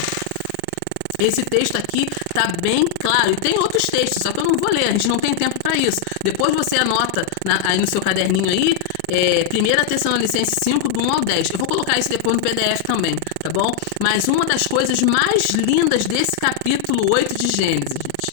Esse texto aqui está bem claro. E tem outros textos, só que eu não vou ler, a gente não tem tempo para isso. Depois você anota aí no seu caderninho aí, 1 Tessalonicenses 5, do 1 ao 10. Eu vou colocar isso depois no PDF também, tá bom? Mas uma das coisas mais lindas desse capítulo 8 de Gênesis, gente,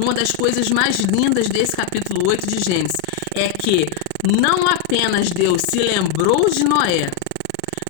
uma das coisas mais lindas desse capítulo 8 de Gênesis é que não apenas Deus se lembrou de Noé,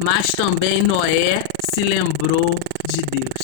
mas também Noé se lembrou de Deus.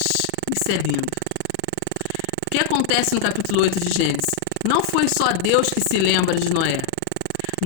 Isso é lindo. O que acontece no capítulo 8 de Gênesis? Não foi só Deus que se lembra de Noé.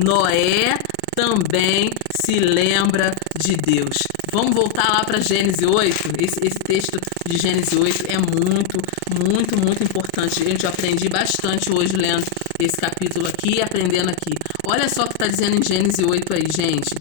Noé também se lembra de Deus. Vamos voltar lá para Gênesis 8. Esse texto de Gênesis 8 é muito, muito, muito importante. Eu aprendi bastante hoje lendo esse capítulo aqui e aprendendo aqui. Olha só o que está dizendo em Gênesis 8 aí, gente.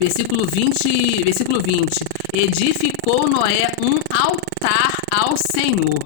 Versículo 20. Edificou Noé um altar ao Senhor,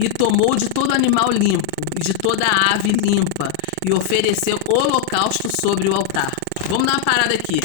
e tomou de todo animal limpo, e de toda ave limpa, e ofereceu holocausto sobre o altar. Vamos dar uma parada aqui.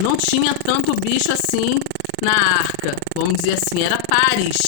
Não tinha tanto bicho assim na arca, vamos dizer assim, era pares.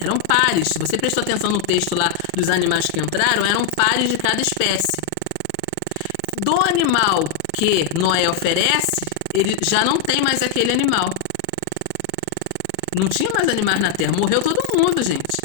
Eram pares. Se você prestou atenção no texto lá dos animais que entraram, eram pares de cada espécie. Do animal que Noé oferece, ele já não tem mais aquele animal. Não tinha mais animais na terra, morreu todo mundo, gente.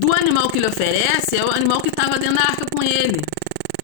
Do animal que ele oferece, é o animal que estava dentro da arca com ele.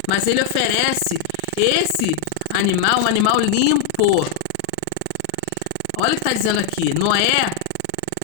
Mas ele oferece esse animal, um animal limpo. Olha o que está dizendo aqui. Noé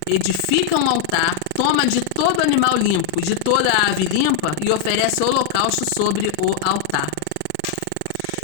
edifica um altar, toma de todo animal limpo, de toda ave limpa e oferece holocausto sobre o altar.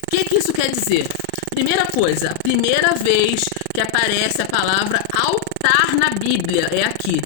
O que isso quer dizer? Primeira coisa, a primeira vez que aparece a palavra altar na Bíblia é aqui,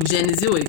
em Gênesis 8.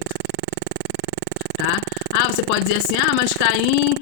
Tá? Você pode dizer assim, mas Caim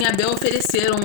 e Abel ofereceram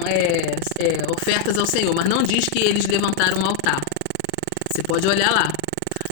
ofertas ao Senhor, mas não diz que eles levantaram um altar. Você pode olhar lá.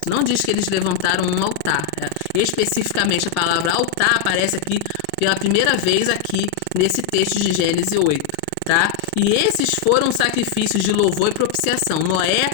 Não diz que eles levantaram um altar. Especificamente a palavra altar aparece aqui pela primeira vez aqui nesse texto de Gênesis 8, tá? E esses foram sacrifícios de louvor e propiciação. Noé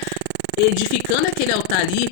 edificando aquele altar ali,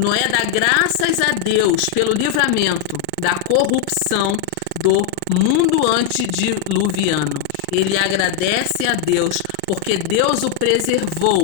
Noé dá graças a Deus pelo livramento da corrupção do mundo antediluviano. Ele agradece a Deus porque Deus o preservou.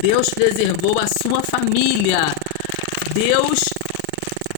Deus preservou a sua família. Deus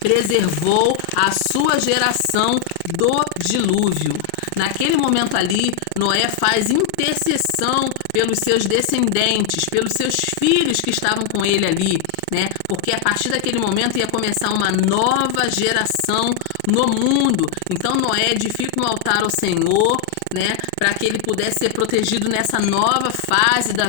preservou a sua geração do dilúvio. Naquele momento ali, Noé faz intercessão pelos seus descendentes, pelos seus filhos que estavam com ele ali, né? Porque a partir daquele momento ia começar uma nova geração no mundo. Então Noé edifica um altar ao Senhor, né? Para que ele pudesse ser protegido nessa nova fase da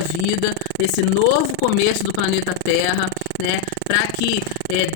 vida, esse novo começo do planeta Terra, né? Para que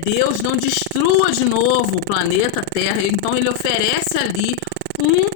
Deus não destrua de novo o planeta Terra. Então ele oferece ali um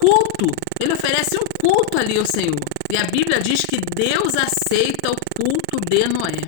culto, ele oferece um culto ali ao Senhor. E a Bíblia diz que Deus aceita o culto de Noé.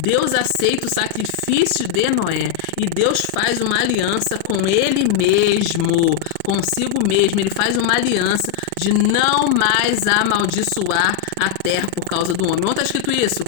Deus aceita o sacrifício de Noé. E Deus faz uma aliança com ele mesmo, consigo mesmo. Ele faz uma aliança de não mais amaldiçoar a terra por causa do homem. Onde está escrito isso?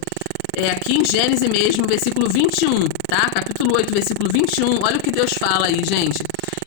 Aqui em Gênesis mesmo, versículo 21, tá? Capítulo 8, versículo 21. Olha o que Deus fala aí, gente.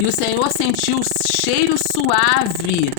E o Senhor sentiu cheiro suave.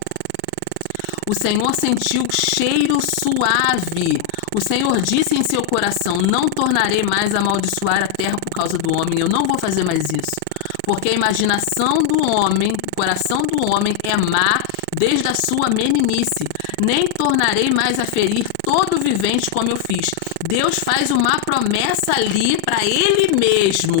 O Senhor sentiu cheiro suave. O Senhor disse em seu coração: não tornarei mais a amaldiçoar a terra por causa do homem. Eu não vou fazer mais isso. Porque a imaginação do homem, o coração do homem é má desde a sua meninice. Nem tornarei mais a ferir todo vivente como eu fiz. Deus faz uma promessa ali para ele mesmo.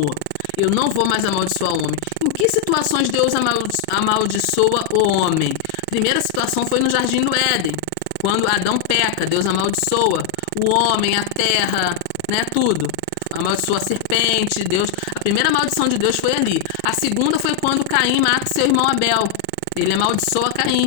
Eu não vou mais amaldiçoar o homem. Em que situações Deus amaldiçoa o homem? Primeira situação foi no Jardim do Éden. Quando Adão peca, Deus amaldiçoa o homem, a terra, né, tudo. Amaldiçoa a serpente, Deus. A primeira maldição de Deus foi ali. A segunda foi quando Caim mata seu irmão Abel. Ele amaldiçoa Caim,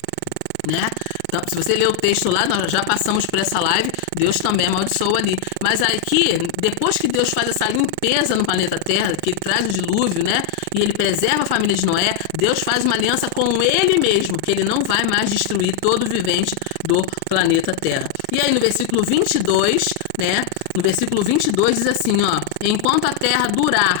né? Então, se você ler o texto lá, nós já passamos por essa live, Deus também amaldiçoou ali. Mas aqui, depois que Deus faz essa limpeza no planeta Terra, que ele traz o dilúvio, né? E ele preserva a família de Noé, Deus faz uma aliança com ele mesmo, que ele não vai mais destruir todo vivente do planeta Terra. E aí no versículo 22, né? No versículo 22 diz assim, ó: enquanto a terra durar,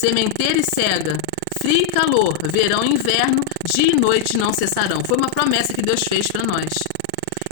sementeira e cega, frio e calor, verão e inverno, dia e noite não cessarão. Foi uma promessa que Deus fez para nós.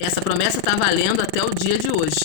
Essa promessa está valendo até o dia de hoje.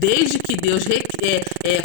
Desde que Deus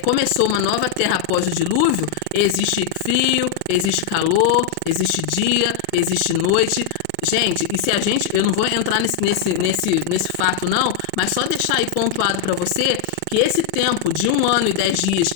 começou uma nova terra após o dilúvio, existe frio, existe calor, existe dia, existe noite. Gente, e se a gente... Eu não vou entrar nesse fato não, mas só deixar aí pontuado para você que esse tempo de 1 ano e 10 dias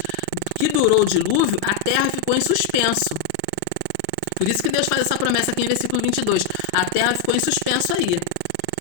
que durou o dilúvio, a terra ficou em suspenso. Por isso que Deus faz essa promessa aqui em versículo 22. A terra ficou em suspenso aí,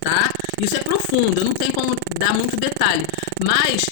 tá? Isso é profundo, não tem como dar muito detalhe. Mas,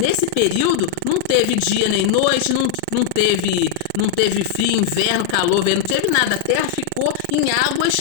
nesse período, não teve dia nem noite, não teve frio, inverno, calor, verão, não teve nada. A terra ficou em águas,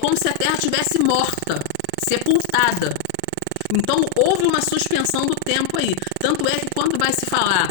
como se a terra estivesse morta, sepultada. Então, houve uma suspensão do tempo aí. Tanto é que quando vai se falar...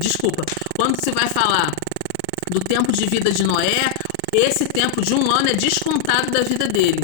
Desculpa. Quando se vai falar do tempo de vida de Noé, esse tempo de 1 ano é descontado da vida dele,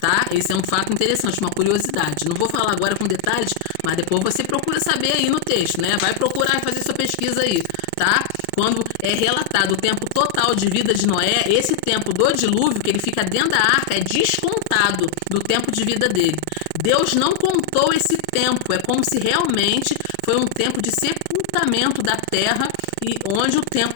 tá? Esse é um fato interessante, uma curiosidade. Não vou falar agora com detalhes, mas depois você procura saber aí no texto, né? Vai procurar fazer sua pesquisa aí, tá? Quando é relatado o tempo total de vida de Noé, esse tempo do dilúvio, que ele fica dentro da arca, é descontado do tempo de vida dele. Deus não contou esse tempo, é como se realmente foi um tempo de sepultamento da terra e onde o tempo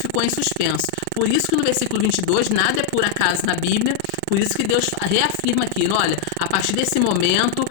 ficou em suspenso. Por isso que no versículo 22, nada é por acaso na Bíblia, por isso que Deus reafirma aqui, olha, a partir desse momento,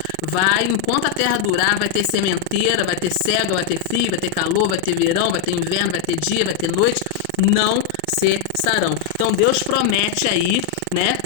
enquanto a terra durar, vai ter sementeira, vai ter cega, vai ter frio, vai ter calor, vai ter verão, vai ter inverno, vai ter dia, vai ter noite, não cessarão. Então Deus promete aí, né,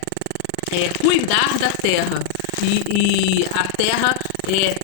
cuidar da terra e a terra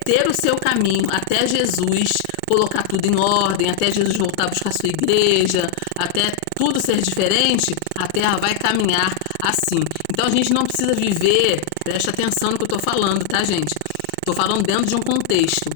ter o seu caminho até Jesus colocar tudo em ordem, até Jesus voltar a buscar a sua igreja, até tudo ser diferente, a terra vai caminhar assim. Então a gente não precisa viver, preste atenção no que eu estou falando, tá, gente? Estou falando dentro de um contexto.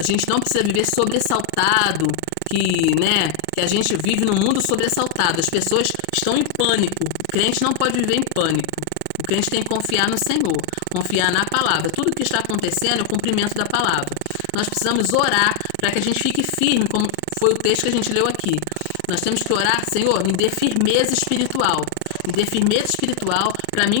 A gente não precisa viver sobressaltado, que a gente vive num mundo sobressaltado. As pessoas estão em pânico. O crente não pode viver em pânico. O crente tem que confiar no Senhor, confiar na palavra. Tudo que está acontecendo é o cumprimento da palavra. Nós precisamos orar para que a gente fique firme, como foi o texto que a gente leu aqui. Nós temos que orar: Senhor, me dê firmeza espiritual. Me dê firmeza espiritual para mim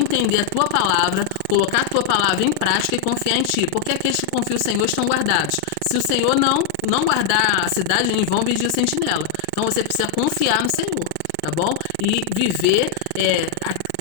entender a Tua palavra, colocar a Tua palavra em prática e confiar em Ti. Porque aqueles que confiam no Senhor estão guardados. Se o Senhor não guardar a cidade, em vão vigia o sentinela. Então você precisa confiar no Senhor, tá bom? E viver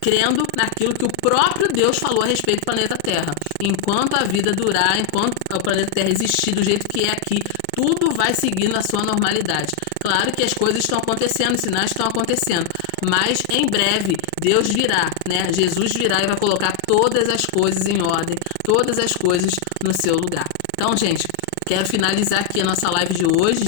crendo naquilo que o próprio Deus falou a respeito do planeta Terra. Enquanto a vida durar, enquanto o planeta Terra existir do jeito que é aqui, tudo vai seguir na sua normalidade. Claro que as coisas estão acontecendo, os sinais estão acontecendo, mas em breve Deus virá, né? Jesus virá e vai colocar todas as coisas em ordem, todas as coisas no seu lugar. Então, gente, quero finalizar aqui a nossa live de hoje,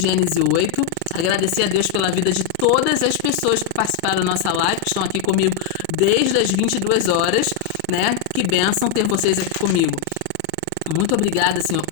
Gênesis 8. Agradecer a Deus pela vida de todas as pessoas que participaram da nossa live, que estão aqui comigo desde as 22 horas, né? Que bênção ter vocês aqui comigo. Muito obrigada, Senhor,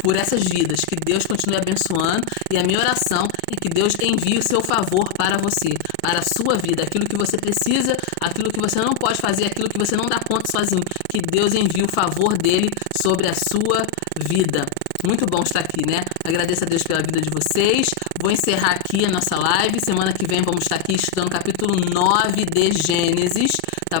por essas vidas. Que Deus continue abençoando. E a minha oração é que Deus envie o seu favor para você, para a sua vida. Aquilo que você precisa, aquilo que você não pode fazer, aquilo que você não dá conta sozinho. Que Deus envie o favor dele sobre a sua vida. Muito bom estar aqui, né? Agradeço a Deus pela vida de vocês. Vou encerrar aqui a nossa live. Semana que vem vamos estar aqui estudando o capítulo 9 de Gênesis, tá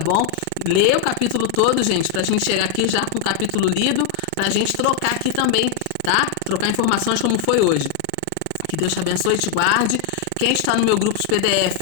bom? Leia o capítulo todo, gente, pra gente chegar aqui já com o capítulo lido, pra gente trocar aqui também, tá? Trocar informações como foi hoje. Que Deus te abençoe e te guarde. Quem está no meu grupo de PDF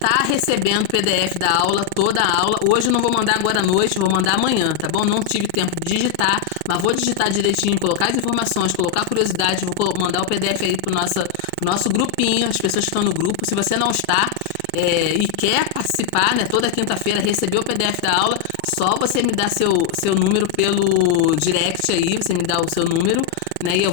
tá recebendo o PDF da aula, toda a aula. Hoje eu não vou mandar agora à noite, vou mandar amanhã, tá bom? Não tive tempo de digitar, mas vou digitar direitinho, colocar as informações, colocar a curiosidade, vou mandar o PDF aí pro nosso grupinho, as pessoas que estão no grupo. Se você não está e quer participar, né, toda quinta-feira, receber o PDF da aula, só você me dá seu número pelo direct aí, você me dá o seu número, né, e eu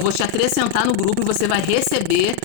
vou te acrescentar no grupo e você vai receber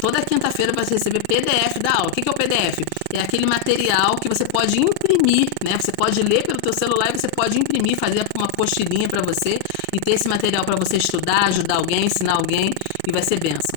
toda quinta-feira você receber PDF da aula. O que é o PDF? É aquele material que você pode imprimir, né? Você pode ler pelo teu celular e você pode imprimir, fazer uma postilhinha para você e ter esse material para você estudar, ajudar alguém, ensinar alguém e vai ser bênção.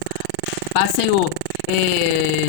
Paz, Senhor.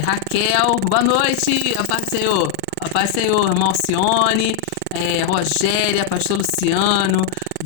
Raquel, boa noite. A paz do Senhor. A paz do Senhor, irmão Alcione, Rogéria, pastor Luciano,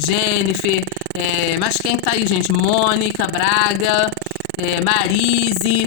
Jennifer, mas quem tá aí, gente? Mônica Braga, Marise.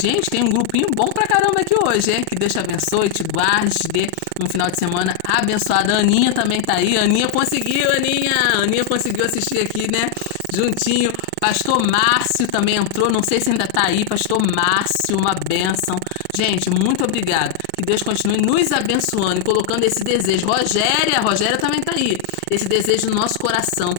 Gente, tem um grupinho bom pra caramba aqui hoje, hein? Que Deus te abençoe, te guarde, te dê um final de semana abençoado. A Aninha também tá aí. Aninha conseguiu, Aninha conseguiu assistir aqui, né? Juntinho. Pastor Márcio também entrou, não sei se ainda tá aí. Pastor Márcio, uma bênção. Gente, muito obrigado. Que Deus continue nos abençoando e colocando esse desejo. Rogéria também tá aí. Esse desejo no nosso coração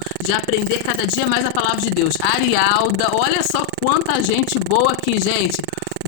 de aprender cada dia mais a palavra de Deus. Arialda, olha só quanta gente boa aqui, gente.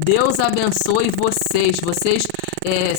Deus abençoe vocês. Vocês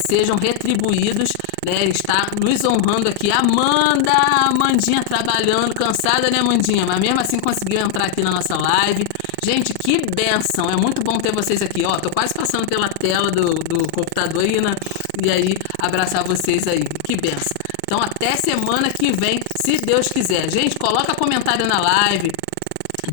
sejam retribuídos, né? Ele está nos honrando aqui. Amandinha trabalhando, cansada, né, Amandinha? Mas mesmo assim conseguiu entrar aqui na nossa live. Gente, que bênção. É muito bom ter vocês aqui. Ó, tô quase passando pela tela do computador e aí abraçar vocês aí. Que bênção. Então até semana que vem, se Deus quiser. Gente, coloca comentário na live.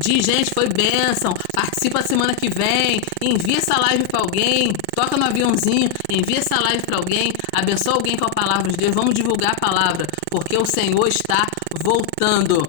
Diz, gente, foi bênção, participa da semana que vem, envia essa live para alguém, toca no aviãozinho, envia essa live para alguém, abençoa alguém com a palavra de Deus, vamos divulgar a palavra, porque o Senhor está voltando.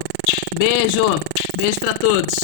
Beijo para todos.